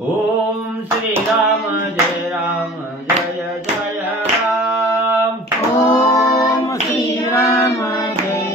ओम श्री राम जय जय राम। ओम श्री राम जय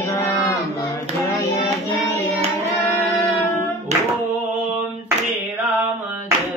जय राम। ओम श्री राम जय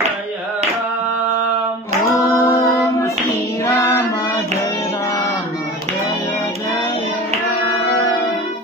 जय राम। ओम श्री राम जय जय राम।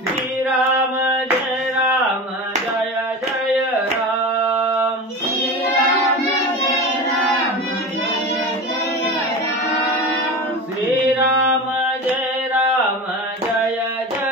श्री राम जय जय राम। श्री राम जय जय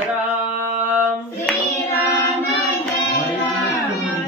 राम। श्री राम जय जय राम। श्री राम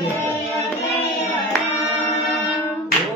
जय जय राम।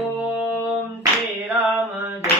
ओम श्री राम जय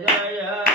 जय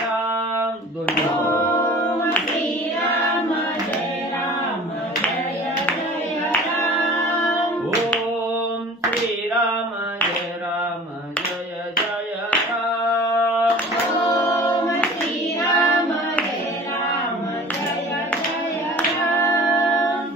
राम। दोन्ही ओम श्री राम जय जय राम। ओम श्री राम जय जय राम। ओम श्री राम जय जय राम।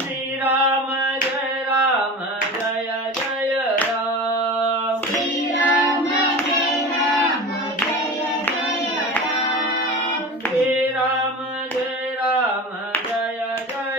श्री राम जय जय राम। श्री राम जय जय राम। श्री राम जय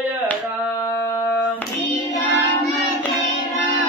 जय राम। श्री राम जय जय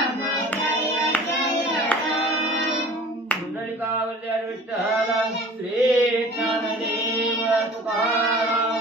राम। कुंडलिकावल्या विठ्ठल श्री ज्ञानदेव तुकाराम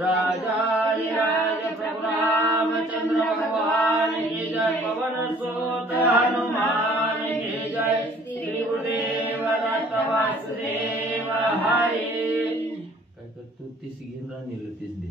राजाधिराज प्रभु रामचंद्र भगवान की जय। पवन सुत हनुमान की जय। श्री गुरुदेव दत्त वासुदेव हरी। काय करतो तीस घेऊन राहिलं तीस दे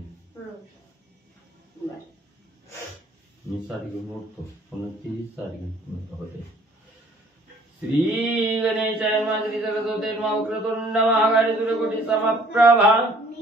मी साडी घेऊन उठतो पुन्हा ती साडी घेऊन होते। श्री गणेशाय श्री जगदोते वक्रतुंड महाकाय सूर्यकोटि समप्रभा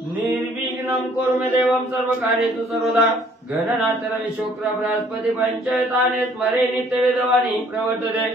निर्विघ्नं कुरु मे देवं सर्वकार्येषु सर्वदा। गणनाथ रवि शुक्र बृहस्पति पंचैताने स्मरे नित्यवेदवाणी प्रवर्तते।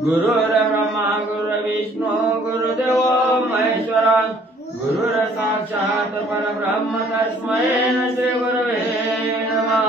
गुरुर्ब्रह्मा गुरुर्विष्णु गुरुदेवो महेश्वरा गुरुर साक्षात् परब्रह्म तस्मै श्री गुरवे नमः।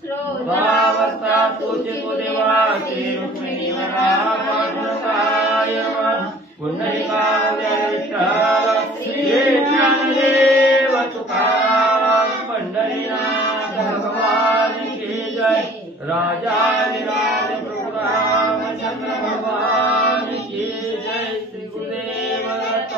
श्रोता तुझको देवा श्री रुक्मिणी वरा पार्वताय नमः। पुंडलिकावल्या विठ्ठल श्री ज्ञानदेव तुकाराम पंढरीनाथ भगवान की जय। राजाधिराज प्रभु रामचंद्र भगवान की जय। श्री गुरुदेव दत्त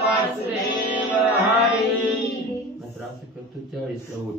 वासुदेव हरी। मात्र असं करतो 40 ला उठ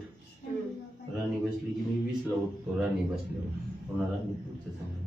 राणी बसली की मी 20 ला उठतो। राणी बसल्यावर पुन्हा राणी पुढचं सांगा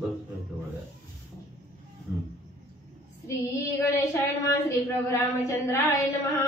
बसतो वाड्यात। श्री गणेशाय नमः। श्री प्रभु रामचंद्राय नमः।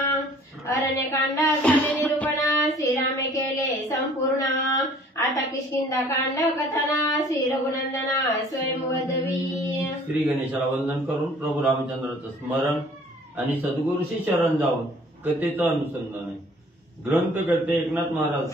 अरण्यकांडात झाले निरूपण श्रीरामे केले संपूर्ण। आता किष्किंधाकांड कथना श्री रघुनंदना स्वयंवदवी। श्री गणेशाला वंदन करून प्रभू रामचंद्राचं स्मरण आणि सद्गुरूशी शरण जाऊन कथेचं अनुसंधान आहे। ग्रंथकर्ते एकनाथ महाराज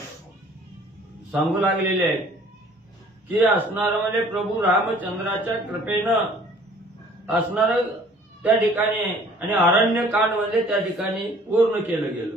सांगू लागलेले आहेत की असणार म्हणजे प्रभू रामचंद्राच्या कृपेनं असणार त्या ठिकाणी आणि अरण्यकांड म्हणजे त्या ठिकाणी पूर्ण केलं गेलं।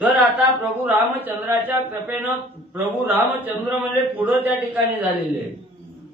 तर आता प्रभू रामचंद्राच्या कृपेनं प्रभू रामचंद्र म्हणजे पुढे त्या ठिकाणी झालेले आहे।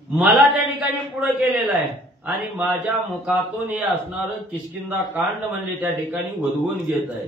मला त्या ठिकाणी पुढे केलेलं आहे आणि माझ्या मुखातून हे असणार किष्किंधा कांड म्हणजे त्या ठिकाणी वधवून घेत आहे।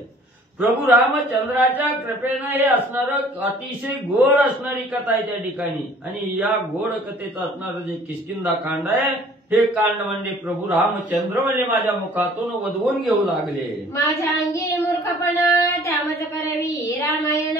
प्रभू रामचंद्राच्या कृपेनं हे असणार अतिशय गोड असणारी कथा आहे त्या ठिकाणी आणि या गोड कथेचं असणार जे किष्किंधा कांड आहे हे कांड म्हणजे प्रभू रामचंद्र म्हणजे माझ्या मुखातून वधवून घेऊ लागले। माझ्या अंगी मूर्खपणा त्यामच करावी रामायण।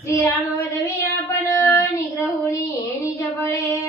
श्रीराम वदवी आपण निग्रहुणी निज बळे।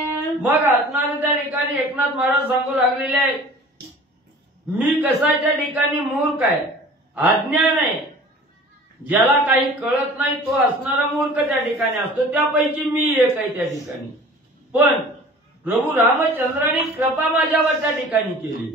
मग असणार त्या ठिकाणी एकनाथ महाराज सांगू लागलेले आहे मी कसा त्या ठिकाणी मूर्ख आहे, अज्ञान आहे, ज्याला काही कळत नाही तो असणारा मूर्ख त्या ठिकाणी असतो। त्यापैकी मी एक आहे त्या ठिकाणी। पण प्रभू रामचंद्राने कृपा माझ्यावर त्या ठिकाणी केली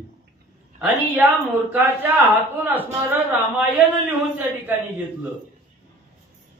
आणि या मूर्खाच्या हातून असणारं रामायण लिहून त्या ठिकाणी घेतलं।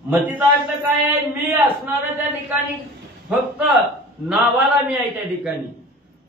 मतीचा अर्थ काय आहे, मी असणार त्या ठिकाणी फक्त नावाला मी आहे त्या ठिकाणी,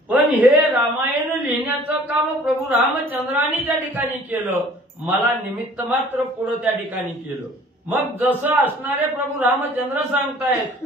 पण हे रामायण लिहिण्याचं काम प्रभू रामचंद्राने त्या ठिकाणी केलं। मला निमित्त मात्र पुढे त्या ठिकाणी केलं। मग जसं असणारे प्रभू रामचंद्र सांगतायत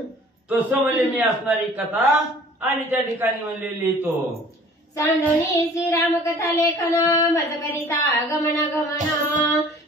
तसं म्हणजे मी असणारी कथा आणि त्या ठिकाणी म्हणजे लिहितो. सांडोनी श्रीराम कथा लेखन मज करिता गमन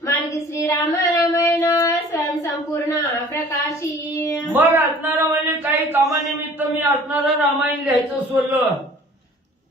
मार्गी श्रीराम रामायण स्वयं संपूर्ण प्रकाशी. मग असणारं म्हणजे काही कामानिमित्त मी असणारं रामायण लिहायचं सोडलं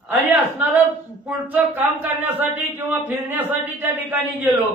आणि असणारं पुढचं काम करण्यासाठी किंवा फिरण्यासाठी त्या ठिकाणी गेलो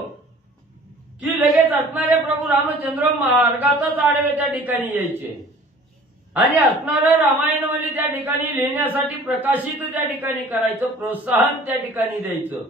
की लगेच असणारे प्रभू रामचंद्र मार्गातच आडवे त्या ठिकाणी यायचे आणि असणारं रामायण म्हणजे त्या ठिकाणी लिहिण्यासाठी प्रकाशित त्या ठिकाणी करायचं, प्रोत्साहन त्या ठिकाणी द्यायचं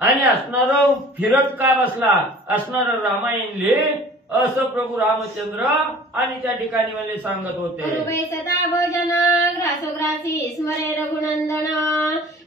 आणि असणारं फिरत काम असला असणारं रामायण लिहे असं प्रभू रामचंद्र आणि त्या ठिकाणी म्हणजे सांगत होते. सदा भोजन ग्रासोग्रासी स्मरे रघुनंदन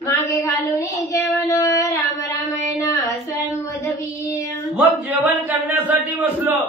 मागे घालून जेवण राम रामायण स्वयं वदवी. मग जेवण करण्यासाठी बसलो.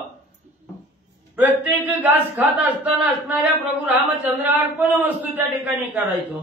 प्रत्येक घास खात असताना असणाऱ्या प्रभू रामचंद्रार्पण वस्तू त्या ठिकाणी करायचो.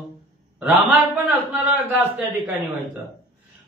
रामार्पण असणारा घास त्या ठिकाणी व्हायचा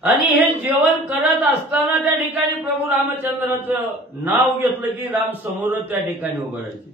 आणि हे जेवण करत असताना त्या ठिकाणी प्रभू रामचंद्राचं नाव घेतलं की राम समोरच त्या ठिकाणी उभं राहायचे.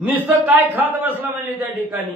नुसतं काय खात बसला म्हणजे त्या ठिकाणी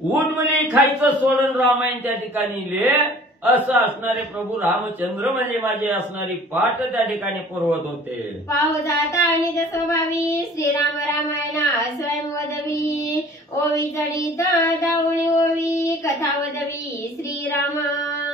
ऊट म्हणजे खायचं सोडून रामायण त्या ठिकाणी लिहे असं असणारे प्रभू रामचंद्र म्हणजे माझे असणारी पाठ त्या ठिकाणी पुरवत होते. पाहू जाता निज स्वभावी श्रीराम रामायण स्वयं वदवी ओवी जडित दावणी ओवी कथा वदवी श्रीराम.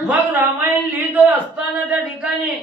मग रामायण लिहित असताना त्या ठिकाणी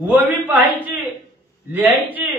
ओवी पाहायची लिहायची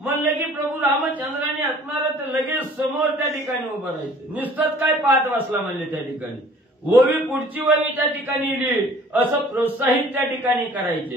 म्हणलं की प्रभू रामचंद्राने असणारं तर लगेच समोर त्या ठिकाणी उभं राहायचं. नुसतंच काय पाठ वाचला म्हणले त्या ठिकाणी ओवी पुढची ओवी त्या ठिकाणी लिही असं प्रोत्साहित त्या ठिकाणी करायचे.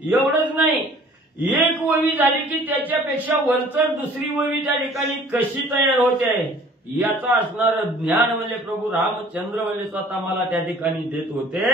एवढंच नाही, एक ओवी झाली की त्याच्यापेक्षा वरचढ दुसरी ओवी त्या ठिकाणी कशी तयार होते याचा असणारं ज्ञान म्हणजे प्रभू रामचंद्र म्हणजे स्वतः मला त्या ठिकाणी देत होते.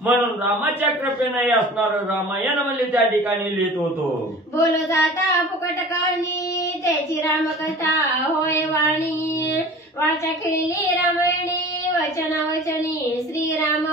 म्हणून रामाच्या कृपेने असणारं रामायण म्हणजे त्या ठिकाणी लिहित होतो. बोल जाता फुकट करणी त्याची रामकथा होय वाणी वाचा खेळली रामायणी वचना वचनी श्रीराम.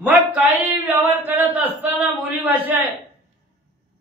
मग काही व्यवहार करत असताना बोलीभाषा आहे,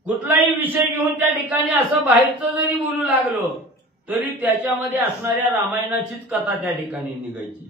कुठलाही विषय घेऊन त्या ठिकाणी असं बाहेरचं जरी बोलू लागलो तरी त्याच्यामध्ये असणाऱ्या रामायणाचीच कथा त्या ठिकाणी निघायची.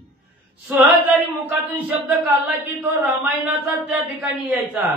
सहज जरी मुखातून शब्द काढला की तो रामायणाचाच त्या ठिकाणी यायचा.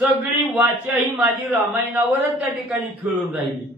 सगळी वाचा ही माझी रामायणावरच त्या ठिकाणी खेळून राहिली.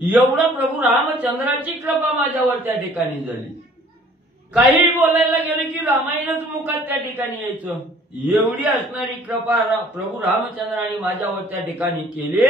एवढं प्रभू रामचंद्राची कृपा माझ्यावर त्या ठिकाणी झाली. काही बोलायला गेलं की रामायणच मुखात त्या ठिकाणी यायचं. एवढी असणारी कृपा प्रभू रामचंद्राने माझ्यावर त्या ठिकाणी केली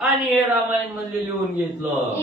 आणि हे रामायण मध्ये लिहून घेतलं.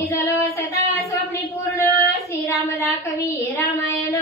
सदा स्वप्नी पूर्ण श्रीराम दाखवी रामायण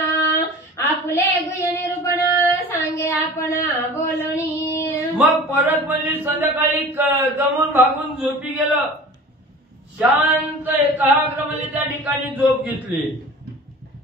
आपुले गुह्य निरूपण सांगे आपण बोलणी. मग परत म्हणजे संध्याकाळी दमून भागून झोपी गेलं. शांत एकाग्र म्हणजे त्या ठिकाणी झोप घेतली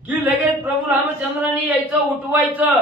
की लगेच प्रभू रामचंद्राने यायचं उठवायचं.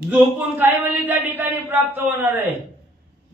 झोपून काय म्हणजे त्या ठिकाणी प्राप्त होणार आहे.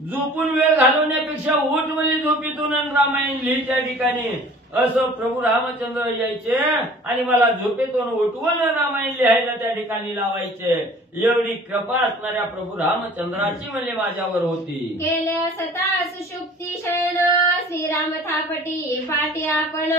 झोपून वेळ घालवण्यापेक्षा उठ म्हणजे झोपीतून रामायण लिही त्या ठिकाणी असं प्रभू रामचंद्र यायचे आणि मला झोपेतून उठवून रामायण लिहायला त्या ठिकाणी लावायचे. एवढी कृपा असणाऱ्या प्रभू रामचंद्राची म्हणजे माझ्यावर होती. केले सता सुषुप्ती शयन श्रीराम थापटी पाठी आपण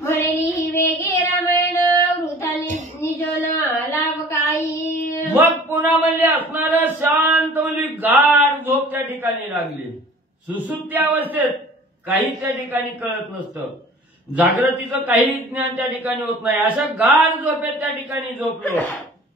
म्हणेली ही वेगे रामायण वृथा निजोन लाभ काही. मग पुन्हा म्हणजे असणारं शांत म्हणजे गाढ झोप त्या ठिकाणी लागली. सुसुप्ती अवस्थेत काही त्या ठिकाणी कळत नसतं. जागृतीचं काही ज्ञान त्या ठिकाणी होत नाही. अशा गाढ झोपेत त्या ठिकाणी झोपलो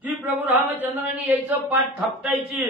की प्रभू रामचंद्राने यायचं, पाठ थापटायची,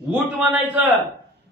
उठ म्हणायचं.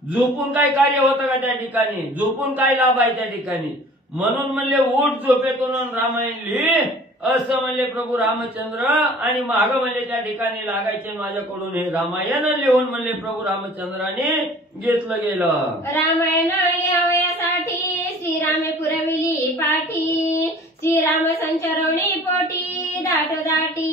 झोपून काय कार्य होतं का त्या ठिकाणी, झोपून काय लाभ आहे त्या ठिकाणी. म्हणून म्हणले उठ झोपेतून रामायण लिही असं म्हणले प्रभू रामचंद्र आणि माग म्हणले त्या ठिकाणी लागायचे. माझ्याकडून हे रामायण लिहून म्हणले प्रभू रामचंद्राने घेतलं गेलं. रामायण लिहावयासाठी श्रीरामे पुरविली पाठी श्रीराम संचरवणी पोटी दाटी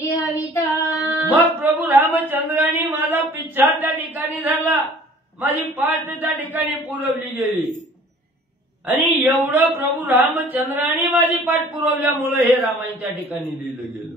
लिहवित. मग प्रभू रामचंद्राने माझा पिच्छा त्या ठिकाणी झाला, माझी पाठ त्या ठिकाणी पुरवली गेली आणि एवढं प्रभू रामचंद्राने माझी पाठ पुरवल्यामुळे हे रामायण त्या ठिकाणी लिहिलं गेलं.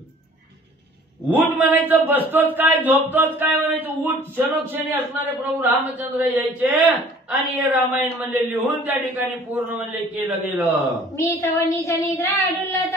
उठ म्हणायचं, बसतोच काय झोपतोच काय म्हणायचं, उठ. क्षणोक्षणी असणारे प्रभू रामचंद्र यायचे आणि हे रामायण म्हणले लिहून त्या ठिकाणी पूर्ण म्हणले केलं गेलं. मी तव निज निद्रा डुलत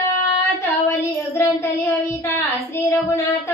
तवली ग्रंथ लिहविता श्री रघुनाथ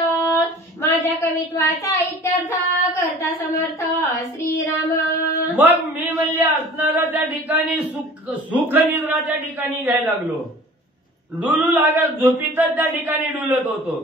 माझ्या कवित्वाचा इत्यर्थ करता समर्थ श्रीराम. मग मी म्हणले असणारा त्या ठिकाणी सुख निद्रा त्या ठिकाणी घ्यायला लागलो. डुलू लागत, झोपीतच त्या ठिकाणी डुलत होतो.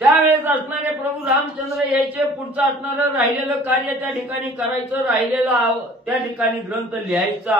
त्यावेळेस असणारे प्रभू रामचंद्र यायचे, पुढचं असणारं राहिलेलं कार्य त्या ठिकाणी करायचं, राहिलेलं त्या ठिकाणी ग्रंथ लिहायचा.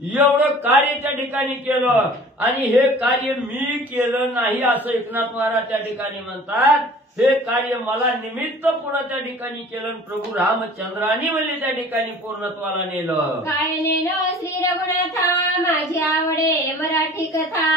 एवढं कार्य त्या ठिकाणी केलं आणि हे कार्य मी केलं नाही असं एकनाथ महाराज त्या ठिकाणी म्हणतात. हे कार्य मला निमित्त पुढे त्या ठिकाणी केलं, प्रभू रामचंद्रांनी म्हणजे त्या ठिकाणी पूर्णत्वाला नेलं. काय नेलो श्री रघुनाथा माझी आवडे मराठी कथा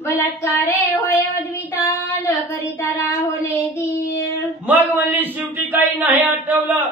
बलात्कारे होय अद्विता न करिता राहोने दी. मग म्हणली शेवटी काही नाही आठवलं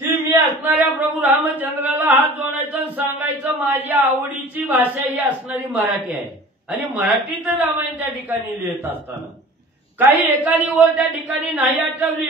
की मी असणाऱ्या प्रभू रामचंद्राला हात जोडायचं आणि सांगायचं माझी आवडीची भाषा ही असणारी मराठी आहे आणि मराठीत रामायण त्या ठिकाणी लिहित असताना काही एखादी ओळ त्या ठिकाणी नाही आठवली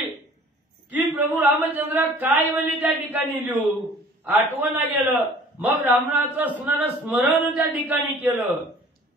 की प्रभू रामचंद्र काय म्हणली त्या ठिकाणी लिहू, आठवणा गेलं. मग रामनाथचं असणारं स्मरण त्या ठिकाणी केलं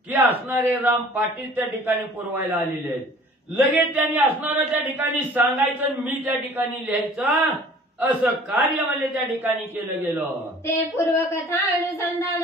की असणारे राम पाटील त्या ठिकाणी पुरवायला आलेले आहेत. लगेच त्यांनी असणारं त्या ठिकाणी सांगायचं, मी त्या ठिकाणी लिहायचं, असं कार्य म्हणजे त्या ठिकाणी केलं गेलं. ते पूर्वकथा अनुसंधान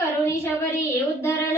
करुणी शबरी उद्धरण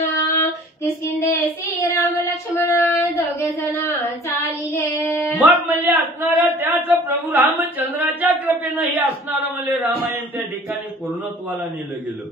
किष्किंधे श्री राम लक्ष्मण दोघे जण चालिले. मग म्हणजे असणाऱ्या त्याच प्रभू रामचंद्राच्या कृपेनं हे असणारं म्हणजे रामायण त्या ठिकाणी पूर्णत्वाला नेलं गेलं.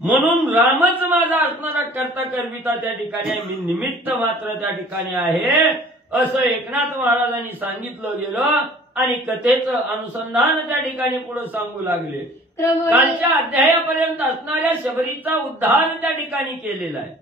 म्हणून रामच माझा असणारा कर्ता करविता त्या ठिकाणी आहे, मी निमित्त मात्र त्या ठिकाणी आहे असं एकनाथ महाराजांनी सांगितलं गेलं आणि कथेचं अनुसंधान त्या ठिकाणी पुढे सांगू लागले. कालच्या अध्यायापर्यंत असणाऱ्या शबरीचा उद्धार त्या ठिकाणी केलेला आहे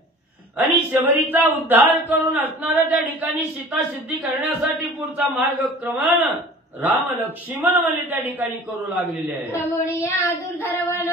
आणि शबरीचा उद्धार करून असणाऱ्या त्या ठिकाणी सीतासिद्धी करण्यासाठी पुढचा मार्गक्रमण राम लक्ष्मण म्हणजे त्या ठिकाणी करू लागलेले आहे. क्रमणिया दुर्धरवन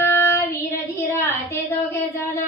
वीर धीरा ते दोघे जण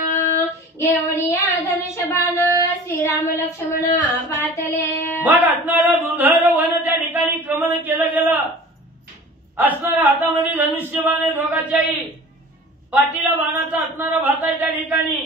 घेवणिया धनुष्यबाण श्रीराम लक्ष्मण पातले. मग असणारं दुर्धर वन त्या ठिकाणी क्रमण केलं गेलं. असणाऱ्या हातामध्ये धनुष्यबाण आहे दोघाच्याही, पाठीला बाणाचा असणारा भात आहे त्या ठिकाणी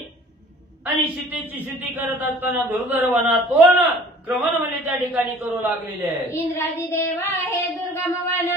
आणि सीतेची स्तुती करत असताना दुर्धर वनातून क्रमण म्हणजे त्या ठिकाणी करू लागलेले आहे. इंद्रादी देवा हे दुर्गम वन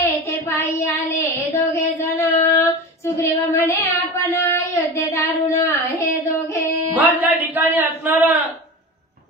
येथे पायी आले दोघे जण सुग्रीव म्हणे आपण योद्धे दारुण हे दोघे. मग त्या ठिकाणी असणारं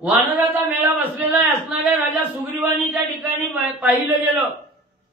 वानराचा मेळा बसलेला आहे. असणाऱ्या राजा सुग्रीवानी त्या ठिकाणी पाहिलं गेलं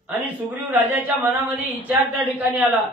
आणि सुग्रीव राजाच्या मनामध्ये विचार त्या ठिकाणी आला,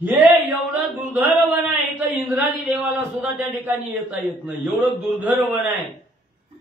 हे एवढं दुर्धर वन आहे तर इंद्रादी देवाला सुद्धा त्या ठिकाणी येता येत नाही, एवढं दुर्धर वन आहे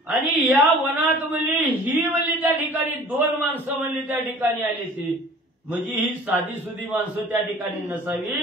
आणि या वनात म्हणली त्या ठिकाणी दोन माणसं म्हणली त्या ठिकाणी आली ती, म्हणजे ही साधी सुधी माणसं त्या ठिकाणी नसावी,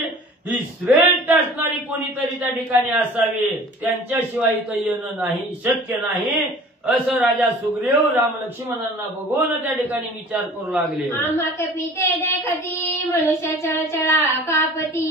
ही श्रेष्ठ असणारी कोणीतरी त्या ठिकाणी असावी, त्यांच्याशिवाय इथं येणं नाही, शक्य नाही असं राजा सुग्रीव राम लक्ष्मणांना बघून त्या ठिकाणी विचार करू लागले. आम्हा कपिते देखती मनुष्य चळचळा कापती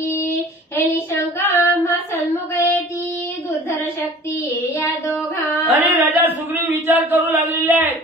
हे निशंक आम्हा सन्मुख येती दुर्धर शक्ती या दोघा. आणि राजा सुग्रीव विचार करू लागलेले आहेत,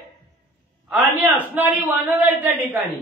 आम्ही असणारी वानर आहेत त्या ठिकाणी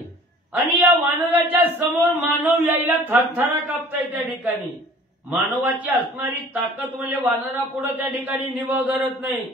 आणि या वानराच्या समोर मानव यायला थरथरा कापताय त्या ठिकाणी. मानवाची असणारी ताकद म्हणजे वानरापुढे त्या ठिकाणी निभा करत नाही.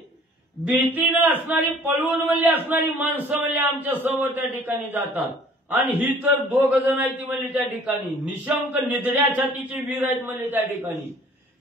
भीतीनं असणारी पळवून म्हणजे असणारी माणसं म्हणजे आमच्या समोर त्या ठिकाणी जातात आणि ही तर दोघ जण आहेत ती म्हणजे त्या ठिकाणी निशंक निधड्या छातीचे वीर आहेत म्हणजे त्या ठिकाणी.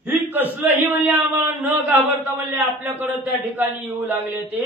ही कसलंही म्हणजे आम्हाला न घाबरता म्हणजे आपल्याकडे त्या ठिकाणी येऊ लागले ते,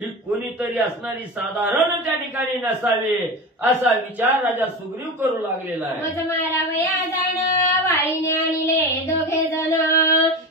ही कोणीतरी असणारी साधारण त्या ठिकाणी नसावे असा विचार राजा सुग्रीव करू लागलेला आहे. मज मारावया जाण वाळीने आणले दोघे जण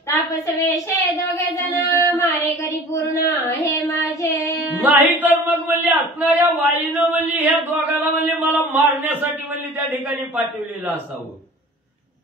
तापस वेशे दोघे जण मारे करी पूर्ण हे माझे. नाही तर मग म्हणजे असणाऱ्या वाळीनं म्हणजे ह्या दोघाला म्हणजे मला मारण्यासाठी म्हणजे त्या ठिकाणी पाठवलेलं असावं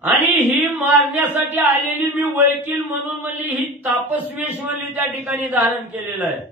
आणि ही मारण्यासाठी आलेली मी ओळखील म्हणून म्हणजे ही तापसवेश म्हणजे त्या ठिकाणी धारण केलेलं आहे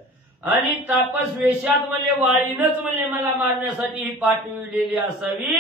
आणि तापस वेशात म्हणजे वाळीनच म्हणजे मला मारण्यासाठी ही पाठविलेली असावी.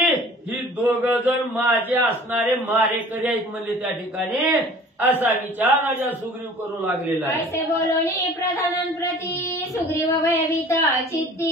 ही दोघ जण माझे असणारे मारेकरी आहेत म्हणजे त्या ठिकाणी असा विचार राजा सुग्रीव करू लागलेला आहे. ऐसे बोलोनी प्रधानांप्रती सुग्रीव भयभीत चित्ती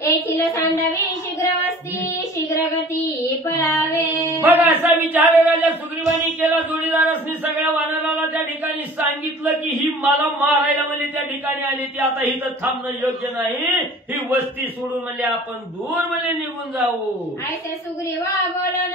येथील सांडावी शीघ्र वस्ती शीघ्र गती पळावे. मग असा विचार राजा सुग्रीवानी केला. जोडीदारांनी सगळ्या वानराला त्या ठिकाणी सांगितलं की ही मला मारायला म्हणजे त्या ठिकाणी आली ती आता इथं थांबणं योग्य नाही. ही वस्ती सोडून म्हणजे आपण दूर म्हणजे निघून जाऊ. ऐसे सुग्रीव बोलन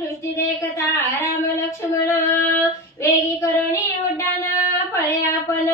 दृष्टी देखता राम लक्ष्मण वेगी करुणी उड्डाण फळे आपण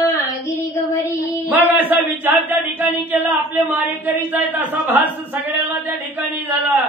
गिरिगभरी. मग असा विचार त्या ठिकाणी केला. आपले मारेकरीच आहेत असा भास सगळ्याला त्या ठिकाणी झाला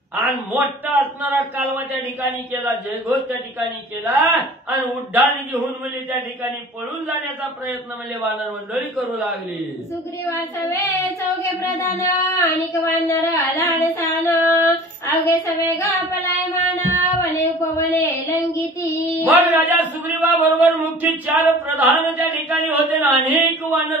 आणि मोठा असणारा कालवा त्या ठिकाणी केला. जयघोष त्या ठिकाणी केला आणि उड्डाण घेऊन म्हणजे त्या ठिकाणी पळून जाण्याचा प्रयत्न म्हणजे वानर मंडळी करू लागली. सुग्रीवासवे चौघे प्रधान आणिक वानर लहान सहान अवघे सवे गपलायमान वने उपवने लंगिती. मग राजा सुग्रीवा बरोबर मुख्य 4 प्रधान त्या ठिकाणी होते ना अनेक वानर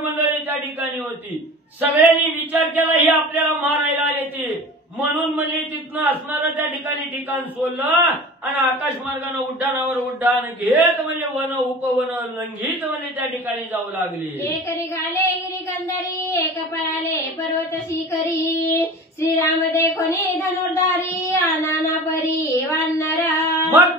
मंडळी त्या ठिकाणी होती. सगळ्यांनी विचार केला ही आपल्याला मारायला आले ते म्हणून म्हणजे तिथनं असणारं त्या ठिकाणी ठिकाण सोडलं आणि आकाश मार्गानं उड्डाणावर उड्डाण घेत म्हणजे वन उपवन लंघित म्हणजे त्या ठिकाणी जाऊ लागली. एकरी घाले गिरी कंदरी एक पळाले पर्वत शिखरी श्रीराम देखोनी धनुर्धारी आनाना परी वानरा. मग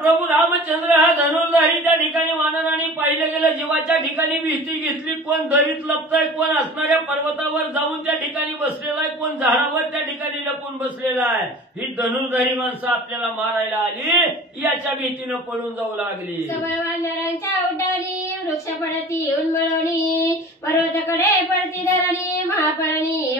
प्रभू रामचंद्र हा धनुर्धारी त्या ठिकाणी वानरांनी पाहिलं गेलं. जीवाच्या ठिकाणी भीती घेतली. कोण दरीत लपतंय कोण असणाऱ्या पर्वतावर जाऊन त्या ठिकाणी बसलेला आहे कोण झाडावर त्या ठिकाणी लपून बसलेला आहे. ही धनुर्धारी माणसं आपल्याला मारायला आली याच्या भीतीनं पळून जाऊ लागली. सबळ वानरांच्या उड्डाणी वृक्ष पडती उन्मळवणी पर्वताकडे पडती धरणी महापळणी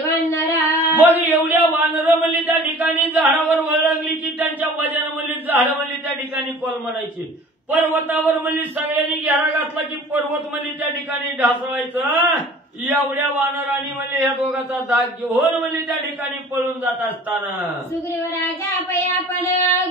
वानरा. मग एवढ्या वानरं म्हणजे त्या ठिकाणी झाडावर वळगली की त्यांच्या वजनामध्ये झाडं म्हणजे त्या ठिकाणी कोलमडायची. पर्वतावर म्हणजे सगळ्यांनी घेरा घातला की पर्वत म्हणजे त्या ठिकाणी ढासळायचं. एवढ्या वानरांनी म्हणजे ह्या दोघांचा दाग घेऊन म्हणजे त्या ठिकाणी पळून जात असताना सुग्रीव राजा पै आपण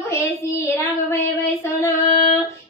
गुहेसी राम भय बैसोन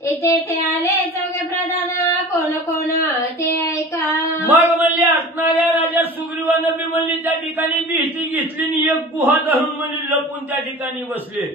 येथे आले चौघे प्रधान कोण कोण ते ऐका. मग म्हणजे असणाऱ्या राजा सुग्रीवानं बी म्हणजे त्या ठिकाणी भीती घेतली आणि एक गुहा धरून म्हणजे लपून त्या ठिकाणी बसले.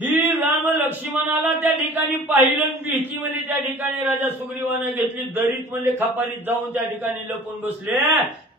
ही राम लक्ष्मणाला त्या ठिकाणी पाहिलं भीती म्हणजे त्या ठिकाणी राजा सुग्रीवानं घेतली. दरीत म्हणजे खपारीत जाऊन त्या ठिकाणी लपून बसले.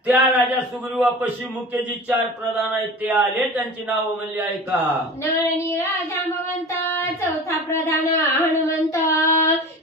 त्या राजा सुग्रीवापाशी मुख्य जी 4 प्रधान आहेत ते आले. त्यांची नावं म्हणजे ऐका. नळनीळ जांबवंत चौथा प्रधान हनुमंत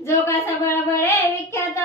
जो का सबळ बळे विख्यात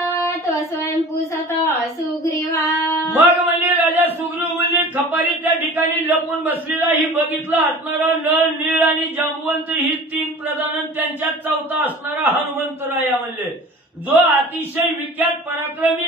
तो स्वयंपूसत सुग्रीवा. मग म्हणजे राजा सुग्रीव म्हणजे खपारीत त्या ठिकाणी लपून बसलेला ही बघितलं असणारा नळ नीळ आणि जांबवंत ही 3 प्रधान त्यांच्यात चौथा असणारा हनुमंतराया म्हणजे जो अतिशय विख्यात पराक्रमी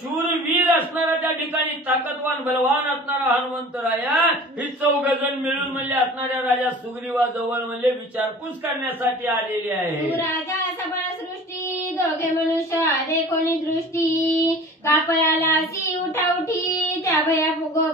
शूरवीर असणारा त्या ठिकाणी ताकदवान बलवान असणारा हनुमंतराया ही 4 जण मिळून म्हणजे असणाऱ्या राजा सुग्रीवाजवळ म्हणजे विचारपूस करण्यासाठी आलेली आहे. राजा सबळ सृष्टी दोघे मनुष्य देखोनी दृष्टी कापयाला सी उठाउठी त्या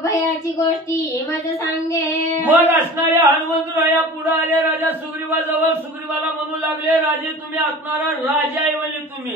भयाची गोष्टी मज सांगे. मग असणाऱ्या हनुमंतराया पुढे आले राजा सुग्रीवाजवळ. सुग्रीवाला म्हणू लागले राजे तुम्ही असणारा राजा आहे म्हणजे तुम्ही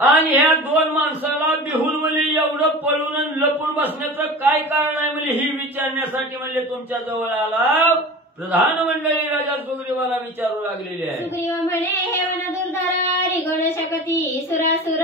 आणि ह्या 2 माणसाला बिहून म्हणजे एवढं पळून आणि लपून बसण्याचं काय कारण आहे म्हणजे ही विचारण्यासाठी म्हणजे तुमच्या जवळ आला. प्रधान मंडळी राजा सुग्रीवाला विचारू लागलेले आहे. सुग्रीव म्हणे हे वन दुर्धर रिगुण शकती सुरासुर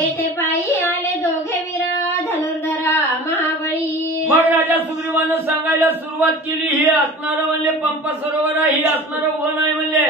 येथे पायी आले दोघे वीर धनुर्धर महाबळी. मग राजा सुग्रीवानं सांगायला सुरुवात केली. ही असणारं म्हणजे पंपा सरोवर आहे. ही असणारं वन आहे म्हणजे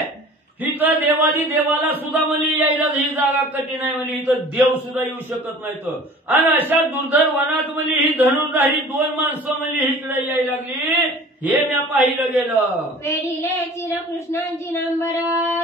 इथं देवादी देवाला सुद्धा म्हणजे यायला ही जागा कठीण आहे म्हणजे इथं देव सुद्धा येऊ शकत नाही. आणि अशा दुर्धर वनात म्हणजे ही धनुर्धारी 2 माणसं म्हणजे इकडे यायला लागली. हे मी पाहिलं गेलं. वेढिले चिर कृष्णांची नंबर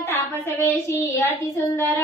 तापस वेशी अतिसुंदर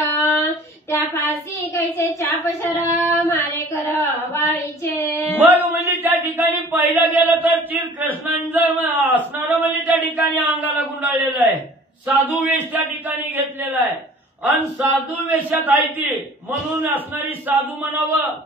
त्या फासी कैसे चापशर मारे कर वाळीचे. मग म्हणजे त्या ठिकाणी पाहिलं गेलं तर चिर कृष्णांचं असणारं म्हणजे त्या ठिकाणी अंगाला गुंडाळलेलं आहे. साधू वेश त्या ठिकाणी घेतलेला आहे आणि साधू वेशात आहे ती म्हणून असणारी साधू म्हणावं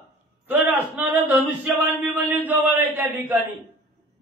तर असणारं धनुष्यबाण बी म्हणजे जवळ आहे त्या ठिकाणी.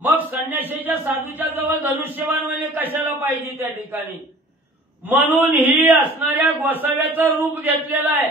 मग संन्यासीच्या साधूच्या जवळ धनुष्यबाण म्हणजे कशाला पाहिजे त्या ठिकाणी. म्हणून ही असणाऱ्या गोसाव्याचं रूप घेतलेलं आहे.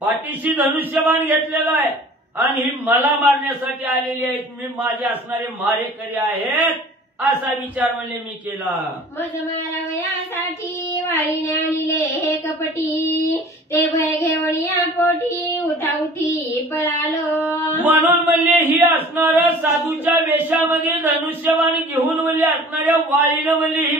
पाठीशी धनुष्यबाण घेतलेलं आहे आणि ही मला मारण्यासाठी आलेली आहेत. मी माझे असणारे मारेकरी आहेत असा विचार म्हणले मी केला. मज मारावयासाठी वाळीने आणले हे कपटी, ते भय घेऊन या पोटी उठाउठी पळालो. म्हणून म्हणले ही असणार साधूच्या वेशामध्ये धनुष्यबाण घेऊन म्हणले असणाऱ्या वाळीनं म्हणले ही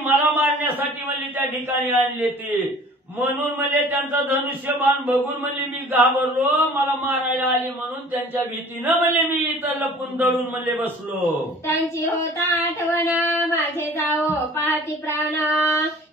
मला मारण्यासाठी म्हणले त्या ठिकाणी आणले ते. म्हणून म्हणले त्यांचा धनुष्यबाण बघून म्हणले मी घाबरलो, मला मारायला आली म्हणून त्यांच्या भीतीनं म्हणले मी इथं लपून दळून म्हणले बसलो. त्यांची होता आठवण माझे जाओ पाहती प्राण,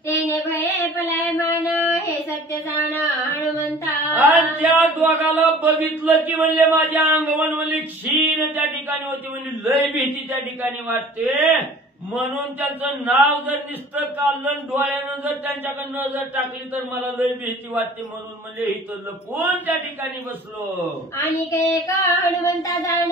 तेने भये पलाय मान हे सत्य जाण हनुमंता. आणि त्या दोघाला बघितलं की म्हणले माझ्या अंगवण म्हणले क्षीण त्या ठिकाणी होती, म्हणजे लय भीती त्या ठिकाणी वाटते. म्हणून त्यांचं नाव जर नुसतं काढलं डोळ्यानं जर त्यांच्याकडे नजर टाकली तर मला लय भीती वाटते. म्हणून म्हणजे इथं लपून त्या ठिकाणी बसलो. आणि एक हनुमंता जाण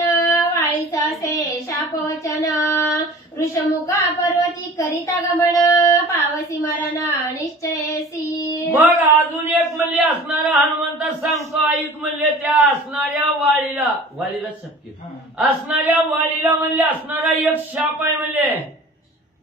वाळीचं असे शापवचन, ऋषमुखा पर्वती करिता गमन पावसी मरण निश्चयसी. मग अजून एक म्हणले असणारा हनुमंता सांगतो ऐक म्हणले त्या असणाऱ्या वाळीला शक्य असणाऱ्या वाळीला म्हणले असणारा एक शाप आहे म्हणले,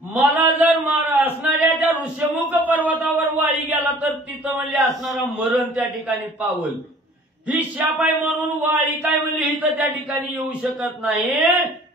मला जर असणाऱ्या त्या ऋषमुख पर्वतावर वाळी गेला तर तिथं म्हणले असणारा मरण त्या ठिकाणी पावल. ही शाप आहे म्हणून वाळी काय म्हणले इथं त्या ठिकाणी येऊ शकत नाही.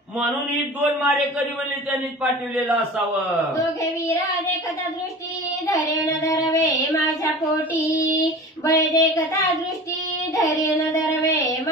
म्हणून ही 2 मारेकरी म्हणले त्यांनी पाठवलेलं असावं. दोघे वीर देखता दृष्टी धैर्य न धरवे माझ्या पोटी, बळे देखता दृष्टी धैर्य न धरवे.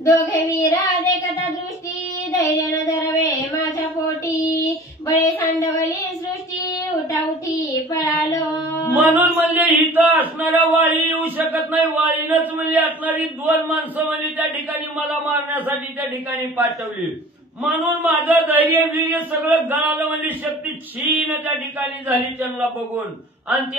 दोघे वीर देखता दृष्टी धैर्य न धरवे माझ्या पोटी, बळे सांडवली सृष्टी उठाउठी पळालो. म्हणून म्हणले इथं असणारा वाळी येऊ शकत नाही. वाळीनच म्हणले असणारी 2 माणसं म्हणजे त्या ठिकाणी मला मारण्यासाठी त्या ठिकाणी पाठवली. म्हणून माझं धैर्य वीर्य सगळं गळालं म्हणजे शक्ती क्षीण त्या ठिकाणी झाली त्यांना बघून, आणि ते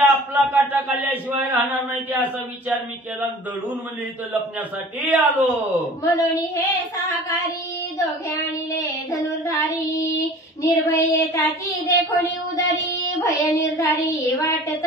आपला काटा काढल्याशिवाय राहणार नाही ते असा विचार मी केला. दडून म्हणजे इथं लपण्यासाठी आलो. म्हणून हे सहकारी दोघे आणले धनुर्धारी, निर्भयताची देखोनी उदरी भय निर्धारी वाटत.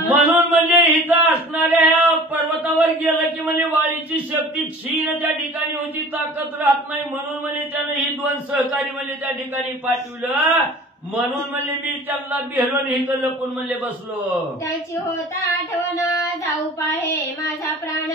म्हणून म्हणजे इथं असणाऱ्या ह्या पर्वतावर गेलं की म्हणजे वाळीची शक्ती क्षीण त्या ठिकाणी होती, ताकद राहत नाही. म्हणून म्हणजे त्यानं ही 2 सहकारी म्हणजे त्या ठिकाणी पाठवलं. म्हणून म्हणले मी त्यांना बिहरून इथं लपून म्हणले बसलो. त्याची होता आठवण जाऊ पाहे माझा प्राण,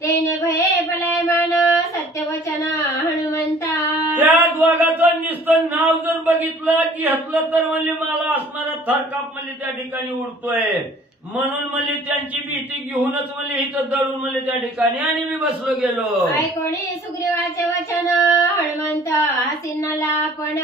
तेने भये पलाय मान सत्यवचन हनुमंता. त्या दोघाचं नुसतं नाव जर बघितलं की हसलं तर म्हणले मला असणारा थरकाप म्हणजे त्या ठिकाणी उडतोय. म्हणून म्हणजे त्यांची भीती घेऊनच म्हणजे इथं दळून म्हणजे त्या ठिकाणी आणि मी बसलो गेलो. ऐकोणी सुग्रीवाचे वचन हनुमंत हसीनाला आपण,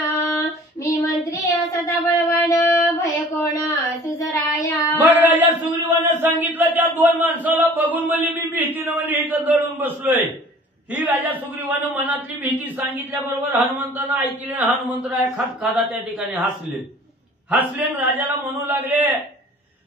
मी मंत्री सदा बळवान भय कोण तुझ राया. मग राजा सुग्रीवानं सांगितलं त्या 2 माणसाला बघून म्हणजे मी भीतीनं म्हणजे इथं दळून बसलोय. ही राजा सुग्रीवानं मनातली भीती सांगितल्याबरोबर हनुमंतानं ऐकले. हनुमंतराय खादा त्या ठिकाणी हसले. राजाला म्हणू लागले,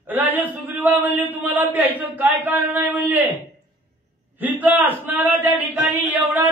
राजा सुग्रीवा म्हणले तुम्हाला भ्यायचं काय कारण आहे म्हणले, इथं असणारा त्या ठिकाणी एवढा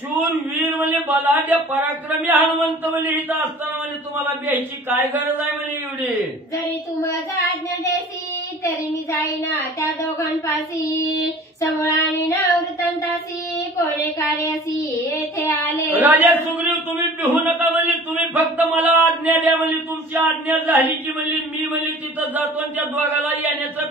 शूर वीर म्हणजे बलाढ्य पराक्रमी हनुमंत म्हणजे इथं असताना म्हणजे तुम्हाला भ्यायची काय गरज आहे म्हणजे एवढी. जरी तू माझा आज्ञा देसी तरी मी जाईना त्या दोघांपासी, समोर आणि ना वृत्तांतासी कोणे कार्यासी येथे आले. राजा सुग्रीव तुम्ही भिवू नका म्हणजे तुम्ही फक्त मला आज्ञा द्या म्हणजे तुमची आज्ञा झाली की म्हणजे मी म्हणजे तिथं जातो. त्या दोघाला येण्याचं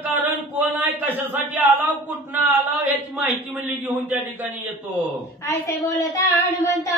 कारण कोण आहे, कशासाठी आलाव, कुठनं आलाव याची माहिती म्हणजे घेऊन त्या ठिकाणी येतो. असे बोलता हनुमंत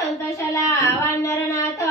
संतोषाला वानरनाथ,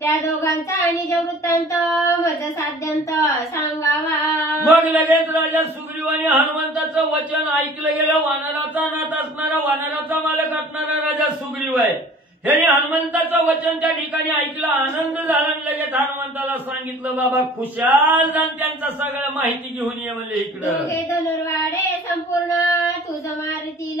त्या दोघांचा निज वृत्तांत मज साध्यंत सांगावा. मग लगेच राजा सुग्रीवाने हनुमंताचं वचन ऐकलं गेलं. वानराचा नाथ असणारा, वानराचा मालक असणारा राजा सुग्रीव आहे. हे हनुमंताचं वचन त्या ठिकाणी ऐकलं, आनंद झाला. लगेच हनुमंताला सांगितलं बाबा खुशाल जाण त्यांचा सगळं माहिती घेऊन ये म्हणजे इकडं. दोघे धनुर्वाडे संपूर्ण तुझ मारतील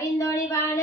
विंदोणी बाण,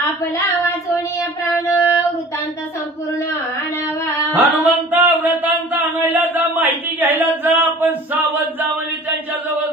आपला वाचोणी प्राण वृत्तांत संपूर्ण आणावा. हनुमंता व्रतांत आणायला जा, माहिती घ्यायला जा, पण सावध जा म्हणजे त्यांच्याजवळ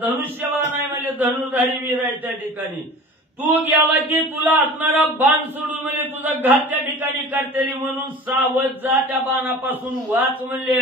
धनुष्यबाण आहे म्हणजे धनुर्धारी वीर आहे त्या ठिकाणी. तू गेला की तुला असणारा बाण सोडून म्हणजे तुझा घात त्या ठिकाणी करतेली. म्हणून सावध जा, त्या बाणापासून वाच म्हणले.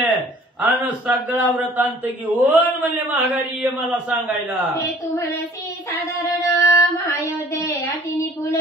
आणि सगळा व्रतांत घेऊन म्हणले माघारी ये मला सांगायला. ते तू म्हणसी साधारण महायोद्धे अति निपुण,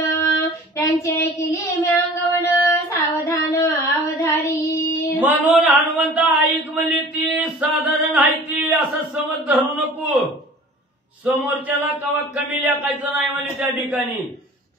त्यांचे ऐकली मी अंगवण सावधान म्हणून हनुमंत ऐक म्हणली ती साधारण आहे ती असं समज धरू नको. समोरच्याला कवा कमी लेखायचं नाही म्हणजे त्या ठिकाणी.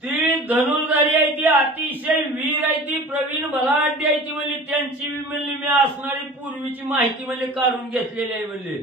ती धनुर्धारी आहे ती अतिशय वीर आहे ती प्रवीण बलाढ्य आहे ती म्हणजे त्यांची म्हणली मी असणारी पूर्वीची माहिती म्हणजे काढून घेतलेली आहे म्हणजे.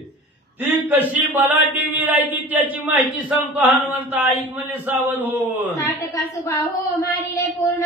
ती कशी बलाढ्य वीर आहे ती त्याची माहिती सांगतो हनुमंत ऐक म्हणजे सावध हो. नाटका सुबाहो मारिले पूर्ण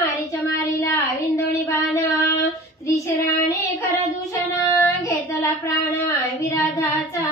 मारीच्या मारीला विंदोणी बाण त्रिशराने खर दूषण घेतला प्राण विराधाचा.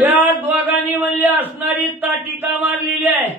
या दोघांनी म्हणले असणारी ताटिका मारलेली आहे.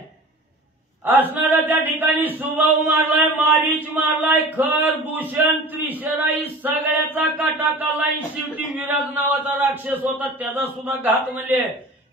असणारा त्या ठिकाणी सुबाहू मारलाय मारीच मारलाय खर दूषण त्रिशराई सगळ्याचा काटा काढलाय. शेवटी विराज नावाचा राक्षस होता त्याचा सुद्धा घात म्हणले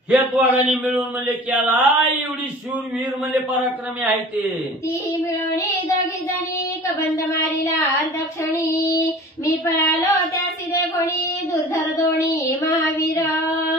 हे दोघांनी मिळून म्हणले केला. एवढी शूरवीर म्हणले पराक्रमी आहे ते. ती मिळवणी दोघी जणी कबंध मारिला दक्षिणी मी पळालो त्या सिरे कोणी दुर्धर दोणी महावीर.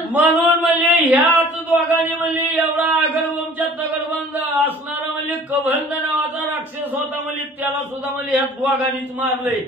म्हणून म्हणले ह्याच दोघांनी म्हणले एवढा आगरवंच्या तगडबंद असणारा म्हणले कबंध नावाचा राक्षस होता म्हणले त्याला सुद्धा म्हणले ह्या दोघांनीच मारलंय.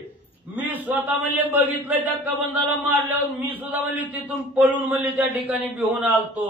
मी स्वतः म्हणले बघितलंय त्या कबंधाला मारल्यावर मी सुद्धा म्हणले तिथून पळून म्हणले त्या ठिकाणी भिवून आलतो.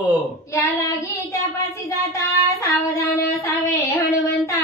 या लागी त्यापाशी जाता सावधान सावे हनुमंता